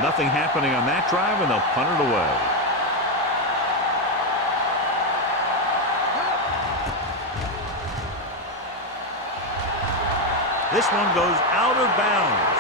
Nothing happening on that drive, and they'll punt it away. This one goes out of bounds.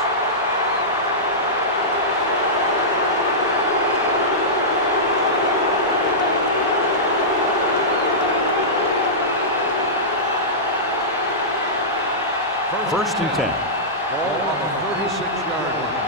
First and 10. Ball on the 36-yard line.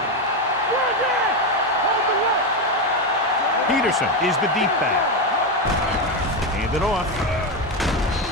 Peterson is the deep back. Hand it off.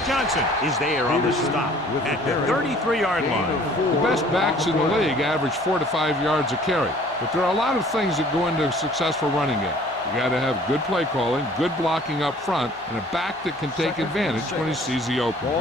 Johnson is there on the stop at the 33-yard line. The best backs in the league average 4 to 5 yards a carry. But there are a lot of things that go into a successful running game. You got to have good play calling, good blocking up front, and a back that can take advantage when he sees the opening.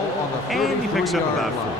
And he picks up about 4.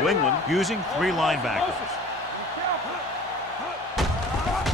New England using 3 linebackers.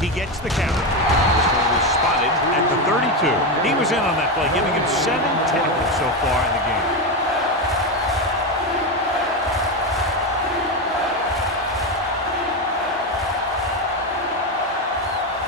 He gets the carry. This one was spotted at the 32. He was in on that play, giving him 7 tackles so far in the game.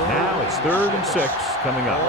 Now it's 3rd and 6 coming up.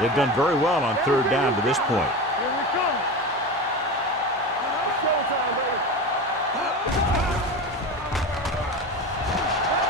They've done very well on 3rd down to this point.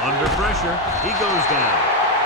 Under pressure, he goes down.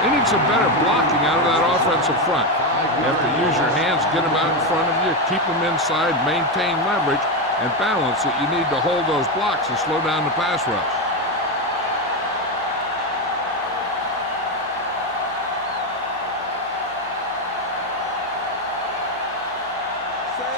They need some better blocking out of that offensive front. You have to use your hands, get them out in front of you, keep them inside, maintain leverage, and balance it. You need to hold those blocks and slow down the pass rush.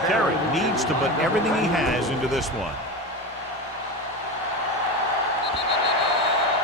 Terry needs to put everything he has into this one.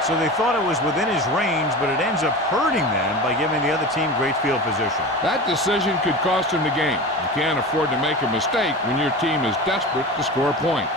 So they thought it was within his range, but it ends up hurting them by giving the other team great field position. That decision could cost him the game. You can't afford to make a mistake when your team is desperate to score points.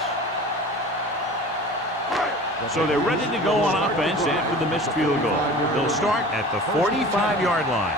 So they're ready to go on offense after the missed field goal. They'll start at the 45-yard line.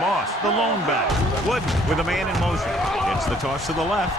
Moss, the lone back. Wood with a man in motion. Gets the toss to the left.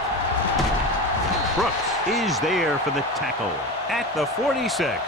Brooks is there for the tackle at the 46.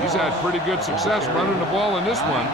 He's had pretty good success running the ball in this one.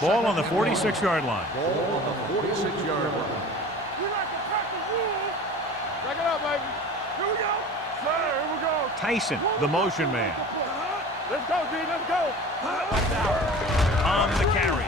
Ball on the 46-yard line. Ball on the 46-yard line. Back it up, baby. Here we go. Sir, here we go. Tyson, the motion man. Let's go, D. Let's go. On the carry.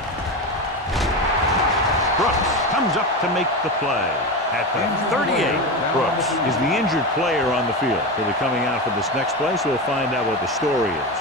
Brooks comes up to make the play at the 38. Brooks is the injured player on the field. He'll be coming out for this next play, so we'll find out what the story is.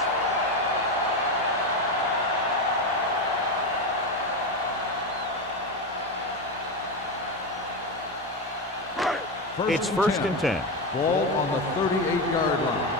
It's 1st and 10. Ball on the 38-yard line.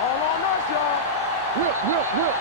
All on us, y'all. Whip.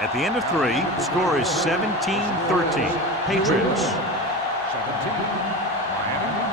At the end of 3, the score is 17-13. Patriots. 17. Miami.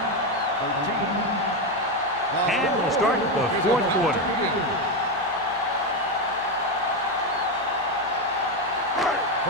13. And we'll start the 4th quarter.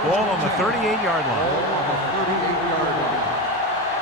Ball on the 38-yard line. Ball on the 38-yard line.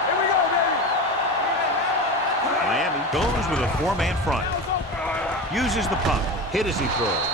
Here we go, baby. Miami goes with a 4-man front. Uses the pump. Hit as he throws.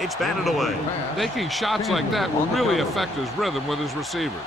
It's batted away. Taking shots like that will really affect his rhythm with his receivers.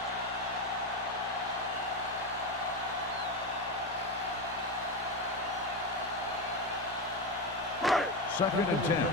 Second and 10.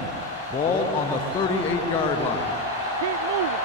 Ball on the 38-yard line. Keep moving.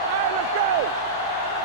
All right, let's go.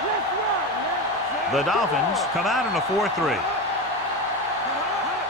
Let's run, man. The Dolphins come out in a 4-3.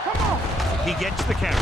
Come on. He gets the carry.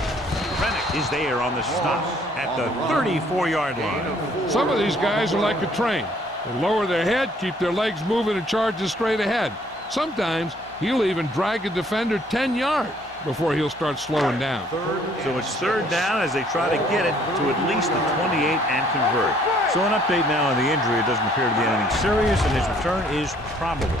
Rennick is there on the stop at the 34-yard line. Some of these guys are like a train. They lower their head, keep their legs moving, and charge straight ahead. Sometimes he'll even drag a defender 10 yards before he'll start slowing down. So it's 3rd down as they try to get it to at least the 28 and convert. So an update now on the injury. It doesn't appear to be anything serious, and his return is probable.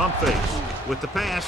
Pump fakes with the pass.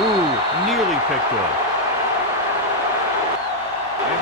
Ooh, nearly picked off.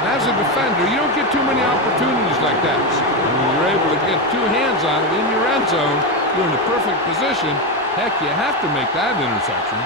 As a defender, you don't get too many opportunities like that. When you're able to get 2 hands on it in your end zone, you're in the perfect position. Heck, you have to make that interception.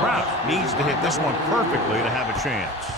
Kraft needs to hit this one perfectly to have a chance.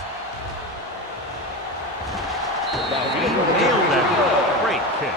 He nailed that ball. Great kick.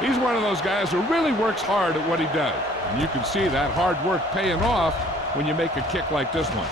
He's one of those guys who really works hard at what he does. And you can see that hard work paying off when you make a kick like this one.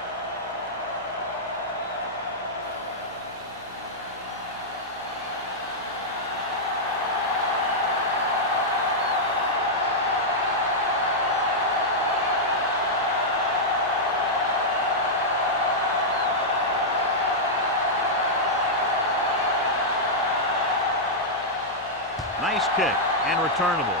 Nice kick and returnable.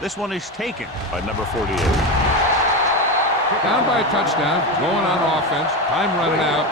This one is taken by number 48. Down by a touchdown, going on offense, time running out.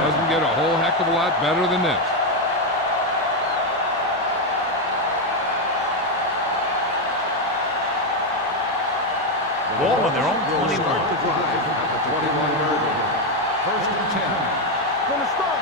Doesn't get a whole heck of a lot better than this. Ball on their own 21. First and 10. From the start.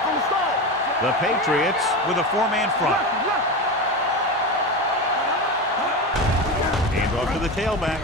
The Patriots with a four-man front. Hand off to the tailback.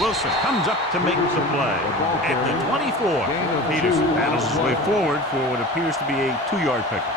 Wilson comes up to make the play. At the 24, Peterson battles his way forward for what appears to be a 2-yard pickup.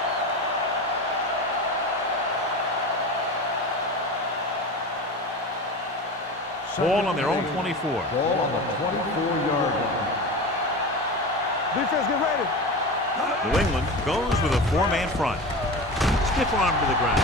Ball on their own 24. Ball on the 24-yard line. Defense, get ready. New England goes with a four-man front. Stiff arm to the ground.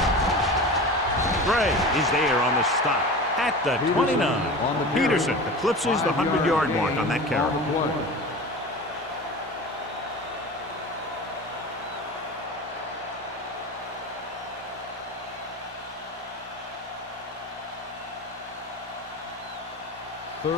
Gray is there on the stop at the 29. Peterson eclipses the 100-yard mark on that carry.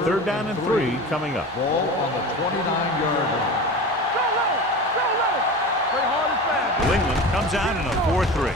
Third down and 3 coming up. Ball on the 29-yard line. New England comes out in a 4-3.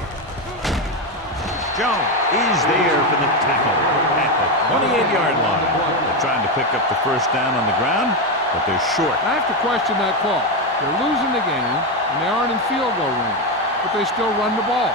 Jones is there for the tackle at the 28-yard line. They're trying to pick up the first down on the ground, but they're short. I have to question that call. They're losing the game, and they aren't in field goal range, but they still run the ball.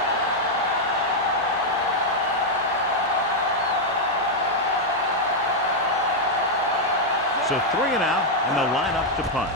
So 3 and out, and they'll line up to punt.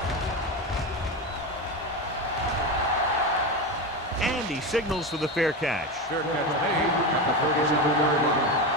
And he signals for the fair catch. Fair catch made at the 37-yard line.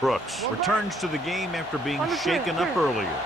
Brooks returns to the game after being shaken up earlier.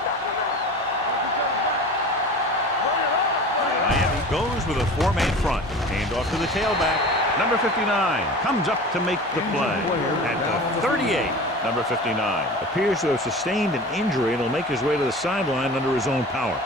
Miami goes with a four-man front. Hand off to the tailback. Number 59 comes up to make the play at the 38. Number 59 appears to have sustained an injury and will make his way to the sideline under his own power.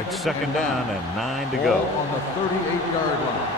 It's second down and 9 to go. On the 38-yard line.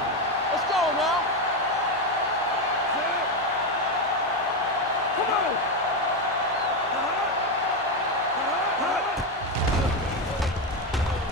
Let's go now. Come on.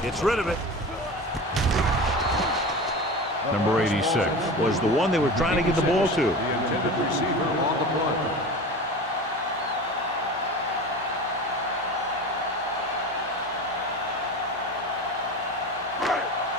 Gets rid of it. Number 86 was the one they were trying to get the ball to. The intended receiver on the play.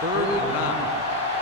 Third and 9.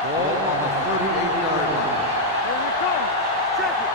Ball on the 38-yard line. Here we come. Check it.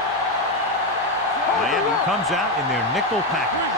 Miami comes out in their nickel package.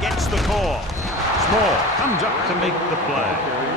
Gets the call. Small comes up to make the play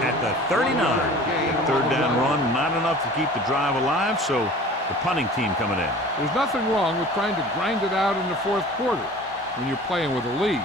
at the 39. Third down run, not enough to keep the drive alive, so the punting team coming in. There's nothing wrong with trying to grind it out in the fourth quarter when you're playing with a lead.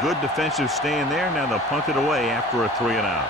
Good defensive stand there. Now they'll punt it away after a 3 and out.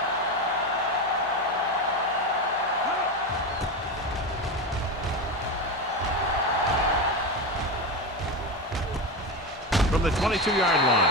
From the 22-yard line.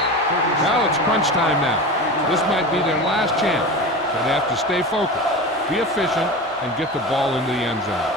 Well, it's crunch time now. This might be their last chance, so they have to stay focused, be efficient, and get the ball into the end zone.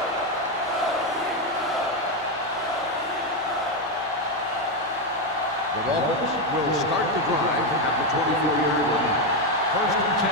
The Dolphins will start the drive at the 24-yard line. First and 10.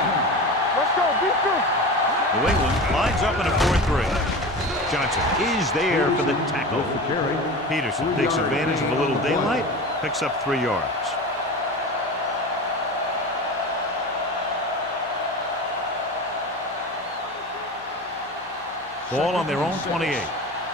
Let's go. Be good. New England lines up in a 4-3. Johnson is there for the tackle. Peterson takes advantage of a little daylight, picks up 3 yards. Ball on their own 28.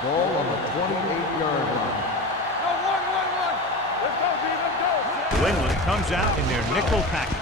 Ball on the 28-yard line. Go, one. Let's go, B. Let's go. New England comes out in their nickel package.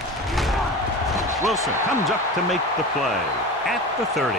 Wilson comes up to make the play at the 30.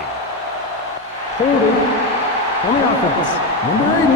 Holding on the offense. Number 80.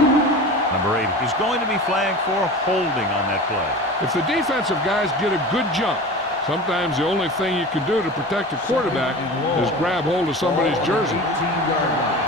Number 80 is going to be flagged for holding on that play. If the defensive guys get a good jump, sometimes the only thing you can do to protect a quarterback is grab hold of somebody's jersey. 18-yard line.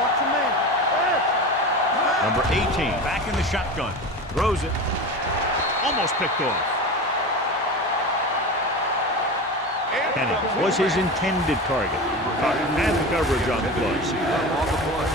Watch the man. Number 18 back in the shotgun. Throws it. Almost picked off. Kenny was his intended target. Tucker had the coverage on the play. On the play.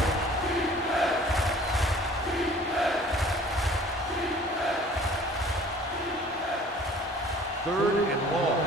Third and long.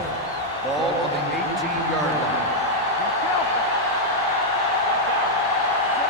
Ball on the 18-yard line.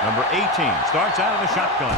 Number 18 starts out of the shotgun.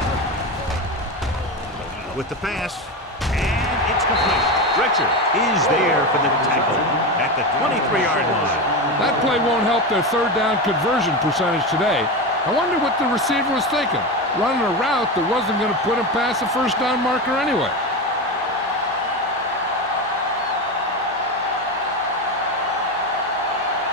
With the pass. And it's complete. Richard is there for the tackle at the 23-yard line. That play won't help their third down conversion percentage today. I wonder what the receiver was thinking. Running a route that wasn't going to put him past the first down marker anyway.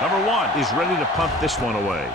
Number 1 is ready to punt this one away.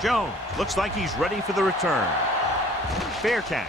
Jones looks like he's ready for the return. Fair catch.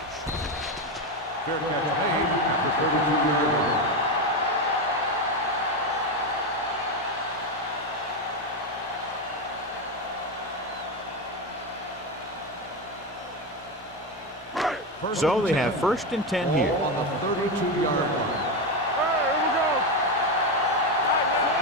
Fair catch made at the 32-yard line. So they have first and 10 here. Ball on the 32-yard line. Here we go.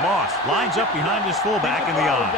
Moss lines up behind his fullback in the eye.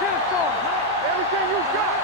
Get it started. Everything you got.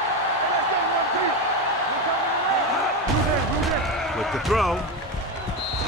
Everything one piece. You coming around? With the throw,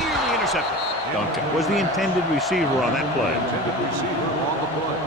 nearly intercepted. Duncan was the intended receiver on that play. Intended receiver on the play.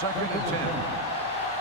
Second and 10.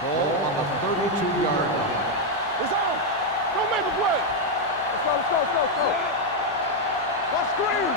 Ball on the 32-yard line. It's on. Don't make a play. Let's go. Let's screen.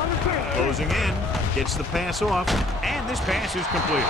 Understand. Closing in, gets the pass off, and this pass is completed.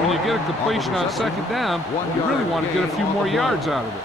When you get a completion on second down, you really want to get a few more yards out of it.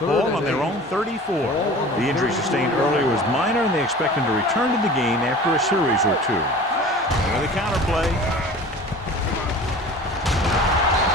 Ball on their own 34. The injury sustained earlier was minor, and they expect him to return to the game after a series or two. With the counter play.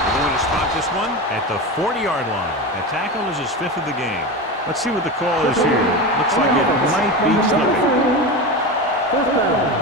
They're going to spot this one at the 40-yard line. That tackle is his 5th of the game. Let's see what the call is here. Looks like it might be slipping. First down.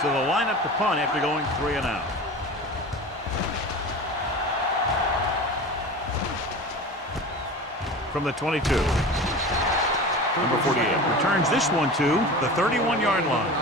So they'll line up to punt after going 3 and out. From the 22. Number 48 returns this one to the 31-yard line.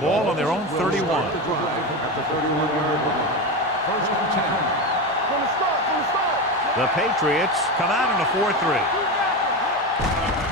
Ball on their own 31. At the 31-yard line. First and 10. From the start. The Patriots come out in a 4-3.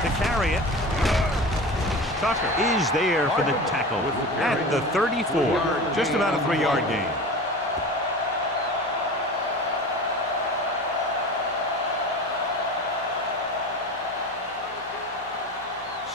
To carry it, Tucker is there for the tackle at the 34. Just about a 3-yard gain.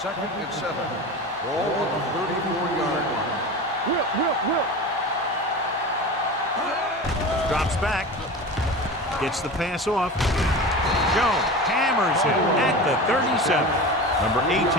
Second and 7. Ball on the 34-yard line. Whip. Drops back. Gets the pass off. Jones hammers him at the 37. Number 18 with a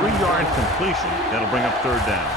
3-yard completion. That'll bring up third down.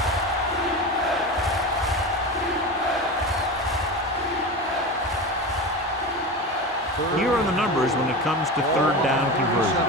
Here are the numbers when it comes to third down conversion.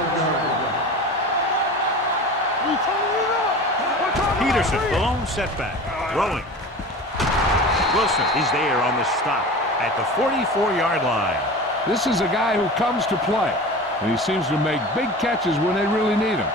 Peterson, the lone setback, throwing. Wilson is there on the stop at the 44-yard line. This is a guy who comes to play, and he seems to make big catches when they really need him.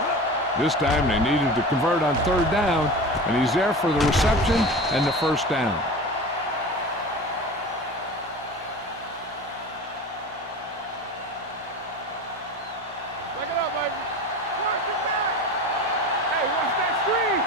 This time they needed to convert on third down, and he's there for the reception and the first down. Back it up, baby. Watch it back. Hey, watch that screen.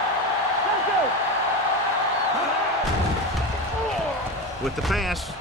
Let's go. With the pass.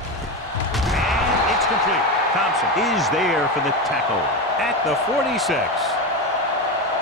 And it's complete. Thompson is there for the tackle at the 46.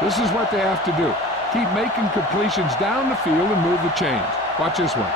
This is what they have to do. Keep making completions down the field and move the chains. Watch this one.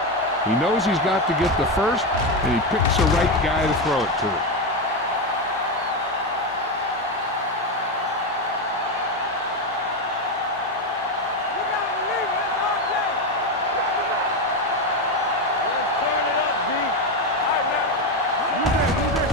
He knows he's got to get the first, and he picks the right guy to throw it to.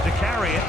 To carry it.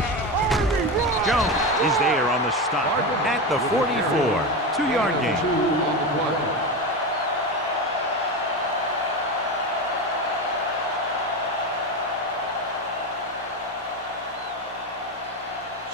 Jones is there on the stop at the 44. 2-yard gain.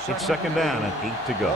It's second down and 8 to go.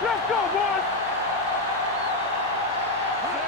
Let's go, boys.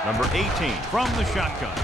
Number 18 from the shotgun.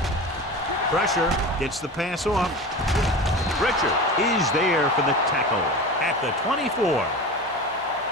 Pressure gets the pass off. Richard is there for the tackle at the 24.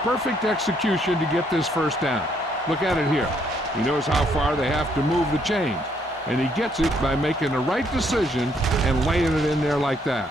Perfect execution to get this first down. Look at it here. He knows how far they have to move the chains, and he gets it by making the right decision and laying it in there like that.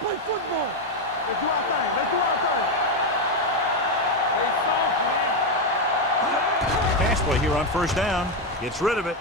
Play football. Let's do our thing. Let's do our thing. Hey, soft, man. Pass play here on first down. Gets rid of it.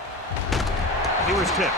He was tipped.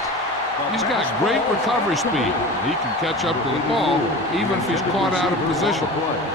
He's got great recovery speed. He can catch up to the ball even if he's caught out of position.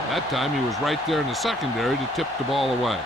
That time he was right there in the secondary to tip the ball away.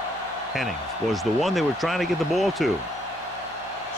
Hennings was the one they were trying to get the ball to.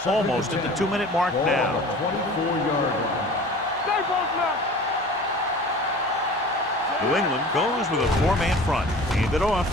Almost at the 2-minute mark now. 24-yard line. Stay both left. New England goes with a 4-man front. Hand it off.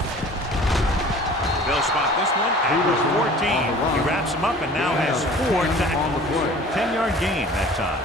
They'll spot this one at the 14. He wraps him up and now has 4 tackles. 10-yard gain that time.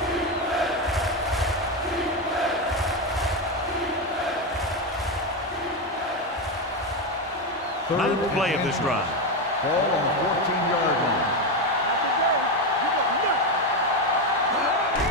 Ninth play of this drive. Ball on the 14-yard line.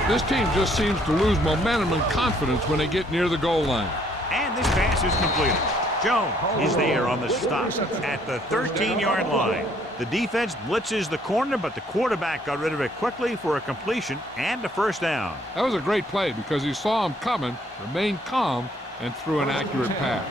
This team just seems to lose momentum and confidence when they get near the goal line. And this pass is completed. Jones is there on the stop at the 13-yard line. The defense blitzes the corner, but the quarterback got rid of it quickly for a completion and a first down. That was a great play because he saw him coming, remained calm, and threw an accurate pass.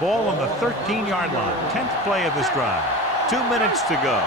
Ball on the 13-yard line. 10th play of this drive. 2 minutes to go.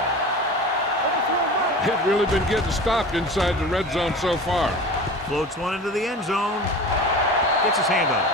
They've really been getting stopped inside the red zone so far. Floats one into the end zone. Gets his hand on it.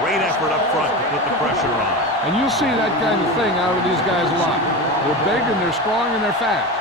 Great effort up front to put the pressure on. And you'll see that kind of thing out of these guys a lot. They're big and they're strong and they're fast.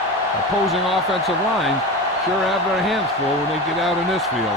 Opposing offensive lines sure have their hands full when they get out in this field.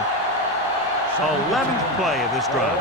11th play of this drive.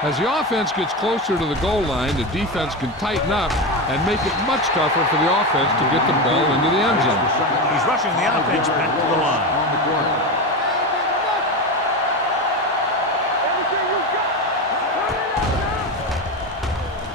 As the offense gets closer to the goal line, the defense can tighten up and make it much tougher for the offense to get the ball into the end zone. He's rushing the offense back to the line.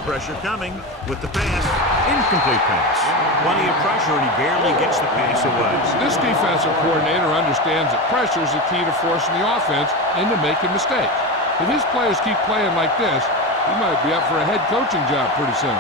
Pressure coming with the pass. Incomplete pass. Plenty of pressure, and he barely gets the pass away. This defensive coordinator understands that pressure is the key to forcing the offense into making mistakes. If his players keep playing like this, he might be up for a head coaching job pretty soon.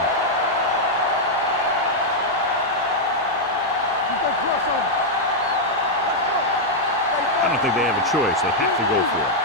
I don't think they have a choice. They have to go for it.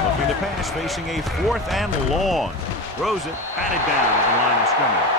Looking to pass, facing a 4th and long. Throws it, batted down at the line of scrimmage.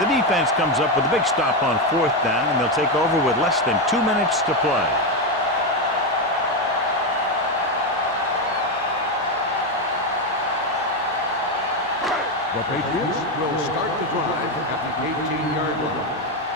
The defense comes up with a big stop on 4th down, and they'll take over with less than 2 minutes to play. The Patriots will start the drive at the 18-yard line.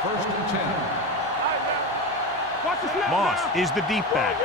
1st and 10. Moss is the deep back.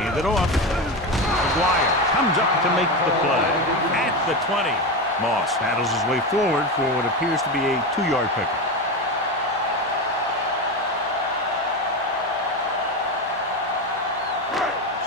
Hand it off. McGuire comes up to make the play at the 20. Moss battles his way forward for what appears to be a 2-yard pickup.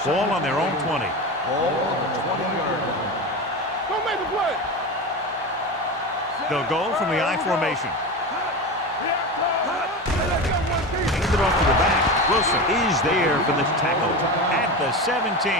Ball on their own 20. Ball on the 20-yard line. Don't make the play. They'll go from the I formation. Hands it off to the back. Wilson is there for the tackle at the 17.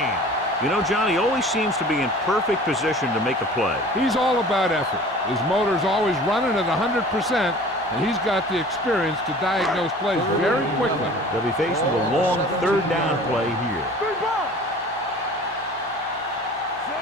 You know, John, he always seems to be in perfect position to make a play. He's all about effort. His motor's always running at 100%, and he's got the experience to diagnose plays very quickly. They'll be faced with a long 3rd down play here.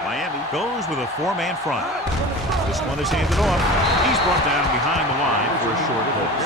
Miami goes with a 4-man front. This one is handed off. He's brought down behind the line for a short loss.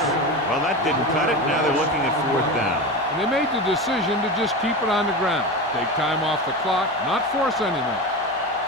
Well, that didn't cut it. Now they're looking at 4th down. And they made the decision to just keep it on the ground. Take time off the clock, not force anything.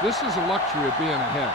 This is a luxury of being ahead.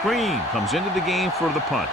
Green comes into the game for the punt.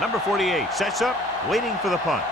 Number 48 sets up, waiting for the punt.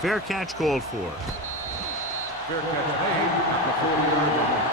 Fair catch called for. Fair catch made at the 40-yard line.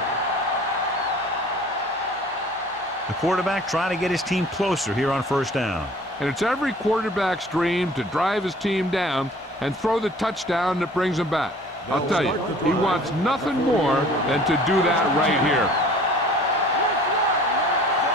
The quarterback trying to get his team closer here on 1st down. And it's every quarterback's dream to drive his team down and throw the touchdown that brings him back. I'll tell you, he wants nothing more than to do that right here.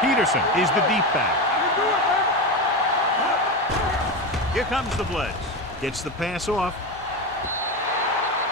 Peterson is the deep back. Here comes the blitz. Gets the pass off.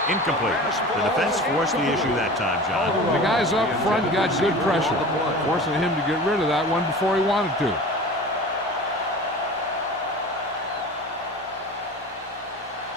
Incomplete. The defense forced the issue that time, John. The guys up front got good pressure, forcing him to get rid of that one before he wanted to.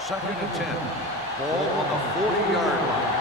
Second and 10. Ball on the 40-yard line.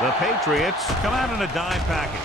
The Patriots come out in a dime package.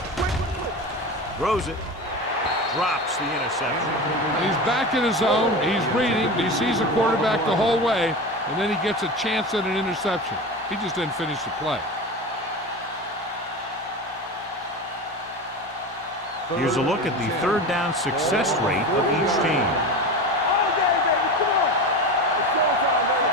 Throws it. Drops the interception. He's back in his zone. He's reading. He sees the quarterback the whole way, and then he gets a chance at an interception. He just didn't finish the play. Here's a look at the 3rd down success rate of each team.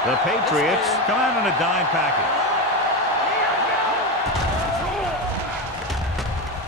The Patriots come out in a dime package.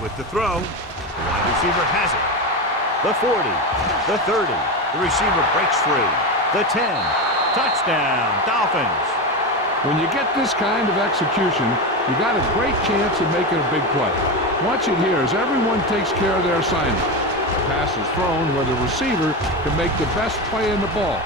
With the throw, the wide receiver has it. The 40, the 30, the receiver breaks free. The 10, touchdown, Dolphins. When you get this kind of execution, you got a great chance of making a big play. Watch it here as everyone takes care of their assignment. The pass is thrown where the receiver can make the best play in the ball,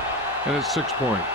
and it's 6 points.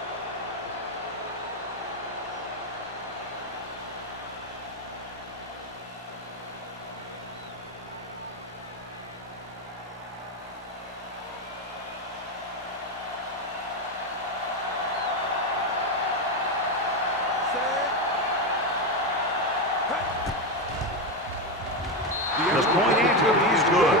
This point answer is good.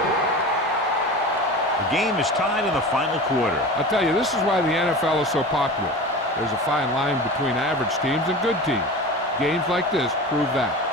The game is tied in the final quarter. I tell you, this is why the NFL is so popular. There's a fine line between average teams and good teams. Games like this prove that.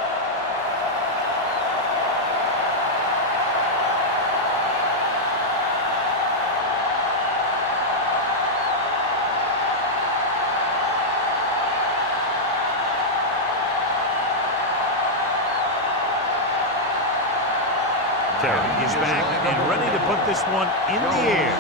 Terry is back and ready to put this one in the air.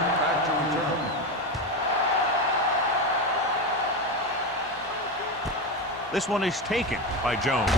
This one is taken by Jones.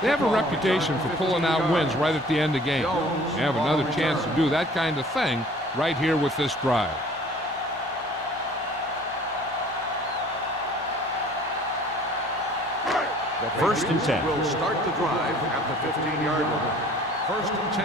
They have a reputation for pulling out wins right at the end of games. They have another chance to do that kind of thing right here with this drive. First and 10. Will start the drive at the 15-yard line. First and 10.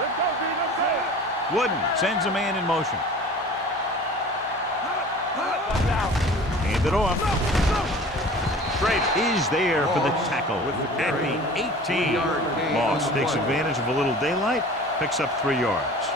Let's go, B. Let's go. Wooden sends a man in motion. Hand it off. Straight is there for the tackle at the 18. Moss takes advantage of a little daylight, picks up 3 yards.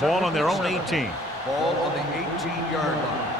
Ball on their own 18. Ball on the 18-yard line.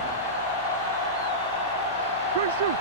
Quick shoot.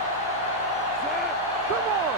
Come on.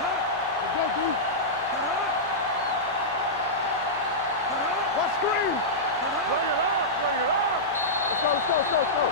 Let's go, B. What screen? Bring it up. Bring it up. Let's go, let's go, let's go, let's go.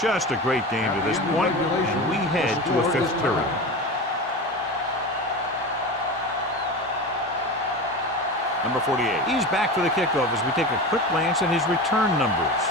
Just a great game to this point, and we head to a 5th period. Number 48. He's back for the kickoff as we take a quick glance at his return numbers.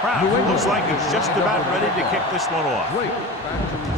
Kraft looks like he's just about ready to kick this one off. Great. Back to return.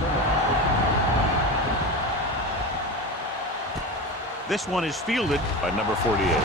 This one is fielded by number 48.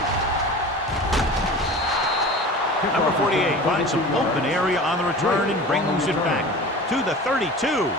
Number 48 finds some open area on the return and brings it back to the 32.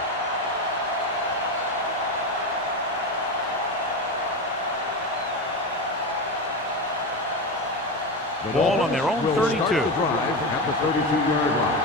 The ball on their own 32. Start the drive at the 32-yard line.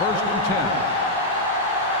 First and 10.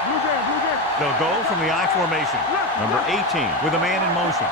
Blue game, blue game. They'll go from the I formation. Number 18 with a man in motion.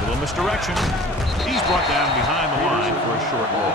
Little misdirection. He's brought down behind the line for a short loss.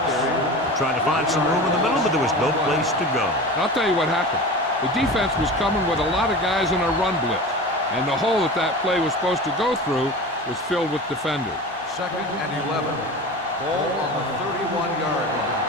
Trying to find some room in the middle, but there was no place to go. I'll tell you what happened. The defense was coming with a lot of guys in a run blitz, and the hole that play was supposed to go through was filled with defenders. Second and 11. Ball on the 31-yard line.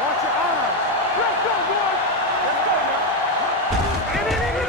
Watch your eyes. Let's go, boys. Let's go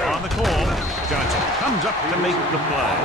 now. On the call, Johnson comes up to make the play.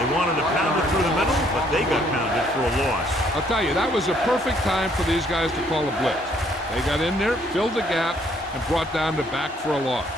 They wanted to pound it through the middle, but they got pounded for a loss. I'll tell you, that was a perfect time for these guys to call a blitz. They got in there, filled the gap, and brought down the back for a loss.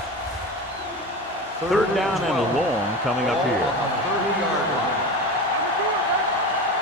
Third down and a long coming up here. On the 30-yard line.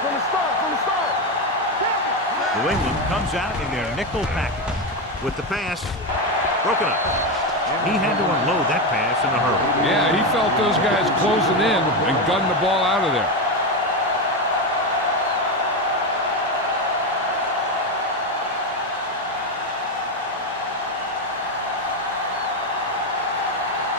From the start, from the start. New England comes out in their nickel package with the pass broken up. He had to unload that pass in a hurry. Yeah, he felt those guys closing in and gunned the ball out of there.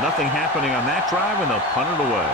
Nothing happening on that drive, and they'll punt it away.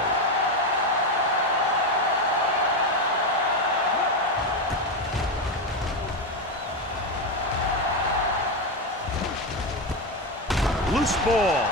Loose ball.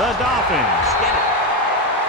The Dolphins get it.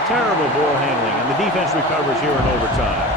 Terrible ball handling, and the defense recovers here in overtime.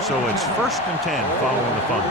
So it's first and 10 following the fumble.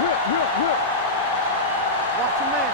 Whip, whip, whip. Watch your man.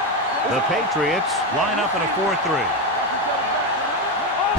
The Patriots line up in a 4-3.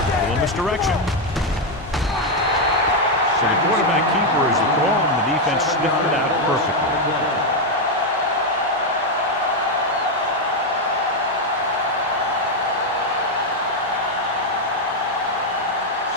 A little misdirection. So the quarterback keeper is the call, and the defense sniffed it out perfectly.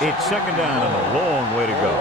It's second down and a long way to go.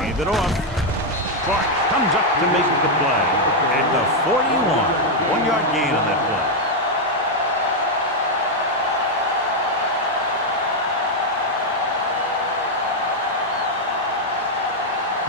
Hand it off. Clark comes up to make the play at the 41. 1 yard gain on that play.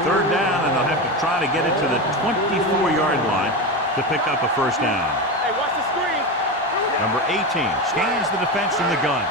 Third down, and they'll have to try to get it to the 24-yard line to pick up a first down. Hey, watch the screen. Number 18 scans the defense from the gun.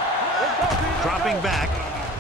Dropping back,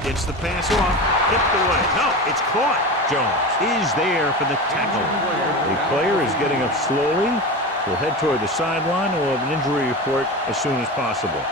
gets the pass off, tipped away. No, it's caught. Jones is there for the tackle. The player is getting up slowly. He'll head toward the sideline and will have an injury report as soon as possible.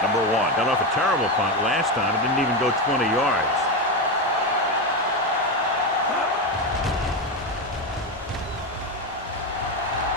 Number 1 got off a terrible punt last time. It didn't even go 20 yards.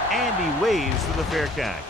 And he waves for the fair catch.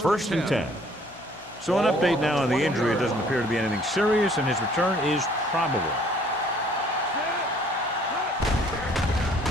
First and 10. So an update now on the injury. It doesn't appear to be anything serious, and his return is probable.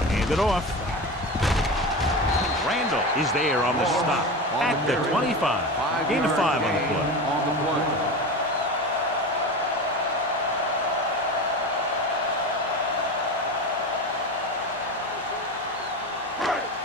Hand it off. Randall is there on the stop at the 25. Gain of 5 on the play.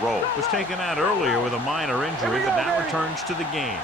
Rowe was taken out earlier with a minor injury, but now returns to the game.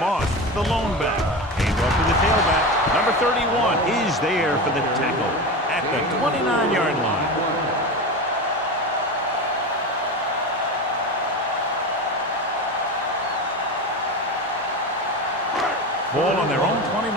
Moss, the lone back. Hand off to the tailback. Number 31 is there for the tackle at the 29-yard line. Ball on their own 29.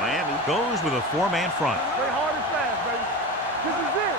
Miami goes with a 4-man front. Play hard and fast, baby. This is it.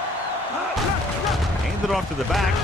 Hand it off to the back.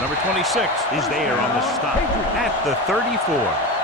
Number 26 is there on the stop at the 34.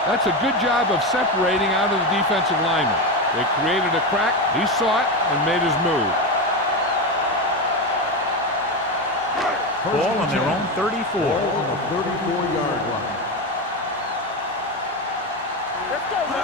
That's a good job of separating out of the defensive lineman. They created a crack, he saw it, and made his move. Ball on their own 34. On the 34-yard line.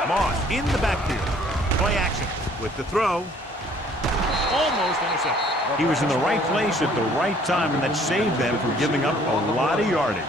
Moss in the backfield. Play action with the throw. Almost intercepted. He was in the right place at the right time, and that saved them from giving up a lot of yardage.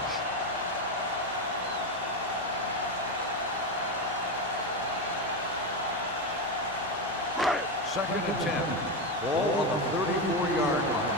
Second and 10. Ball on the 34-yard line.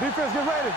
Defense, get ready.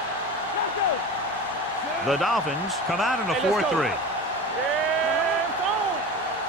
The Dolphins come out in a 4-3.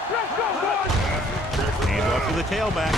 Let's go, boys. Hand off to the tailback.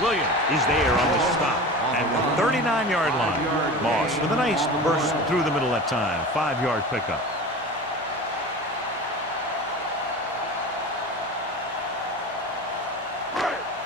Williams is there on the stop at the 39-yard line. Moss with a nice burst through the middle that time. 5-yard pickup.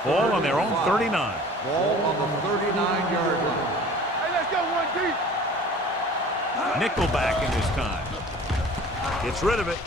Ball on their own 39. Ball on the 39-yard line. Hey, let's go one deep. Nickelback in this time. Gets rid of it.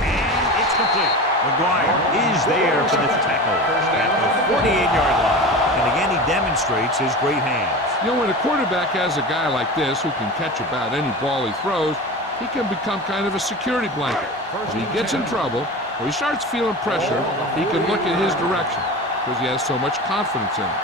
And it's complete. McGuire is there for the tackle at the 48-yard line. And again, he demonstrates his great hands. You know, when a quarterback has a guy like this who can catch about any ball he throws, he can become kind of a security blanket. If he gets in trouble or he starts feeling pressure, he can look in his direction because he has so much confidence in him.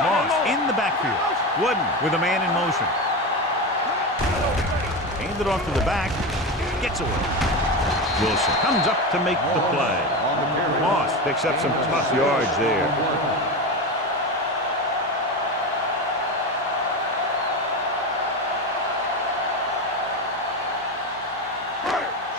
Moss in the backfield. Wooden with a man in motion. Hand it off to the back. Gets away. Wilson comes up to make the play. Moss picks up some tough yards there.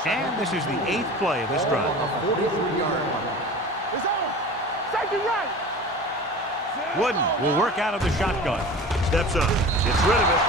And this is the 8th play of this drive. It's on. Safety right. Wooden will work out of the shotgun. Steps up. Gets rid of it.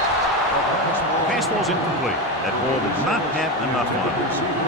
Pass ball's incomplete. That ball did not have enough on it.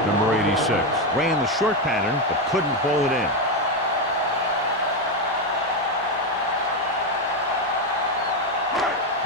Number 86 ran the short pattern but couldn't pull it in.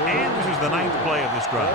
And this is the 9th play of this drive.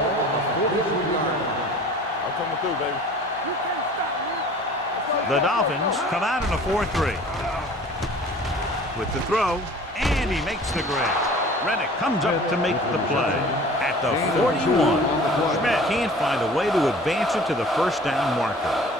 I'm coming through, baby. The Dolphins come out in a 4-3. With the throw, and he makes the grab. Reddick comes up to make the play at the 41. Schmidt can't find a way to advance it to the first down marker.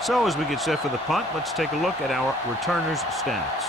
So as we get set for the punt, let's take a look at our returners' stats.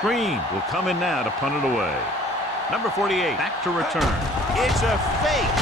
Green will come in now to punt it away. Number 48, back to return. It's a fake.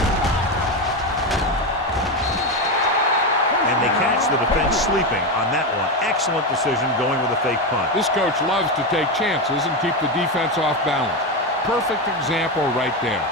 And they catch the defense sleeping on that one. Excellent decision going with a fake punt. This coach loves to take chances and keep the defense off balance. Perfect example right there.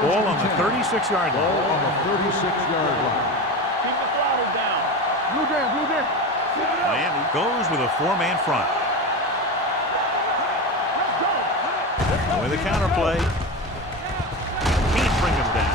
Ball on the 36-yard line. Ball on the 36-yard line. Keep the throttle down. Blue jam, blue jam. Miami goes with a 4-man front. With a counter play. Can't bring him down.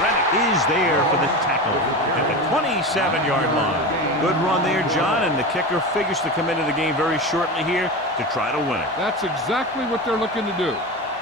Reddick is there for the tackle at the 27-yard line. Good run there, John, and the kicker figures to come into the game very shortly here to try to win it. That's exactly what they're looking to do.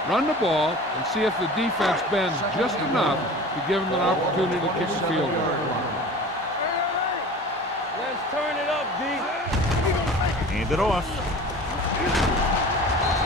Run the ball and see if the defense bends just enough to give them an opportunity to kick the field goal. Let's turn it up, D. Hand it off.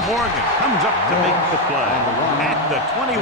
Morgan comes up to make the play at the 21,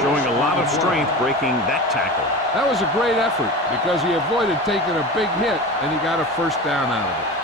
showing a lot of strength breaking that tackle. That was a great effort because he avoided taking a big hit and he got a first down out of it.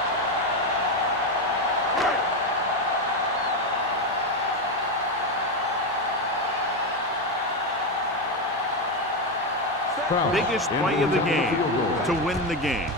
Biggest play of the game to win the game.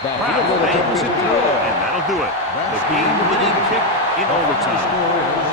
Brown bangs it through, and that'll do it. The game-winning kick in overtime.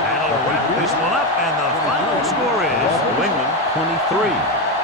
That'll wrap this one up, and the final score is New England 23,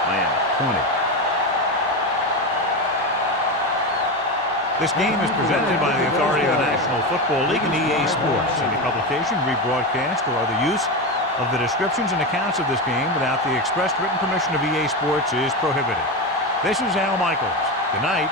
Miami 20. This game is presented by the authority of the National Football League and EA Sports. Any publication, rebroadcast, or other use of the descriptions and accounts of this game without the expressed written permission of EA Sports is prohibited. This is Al Michaels. Good night.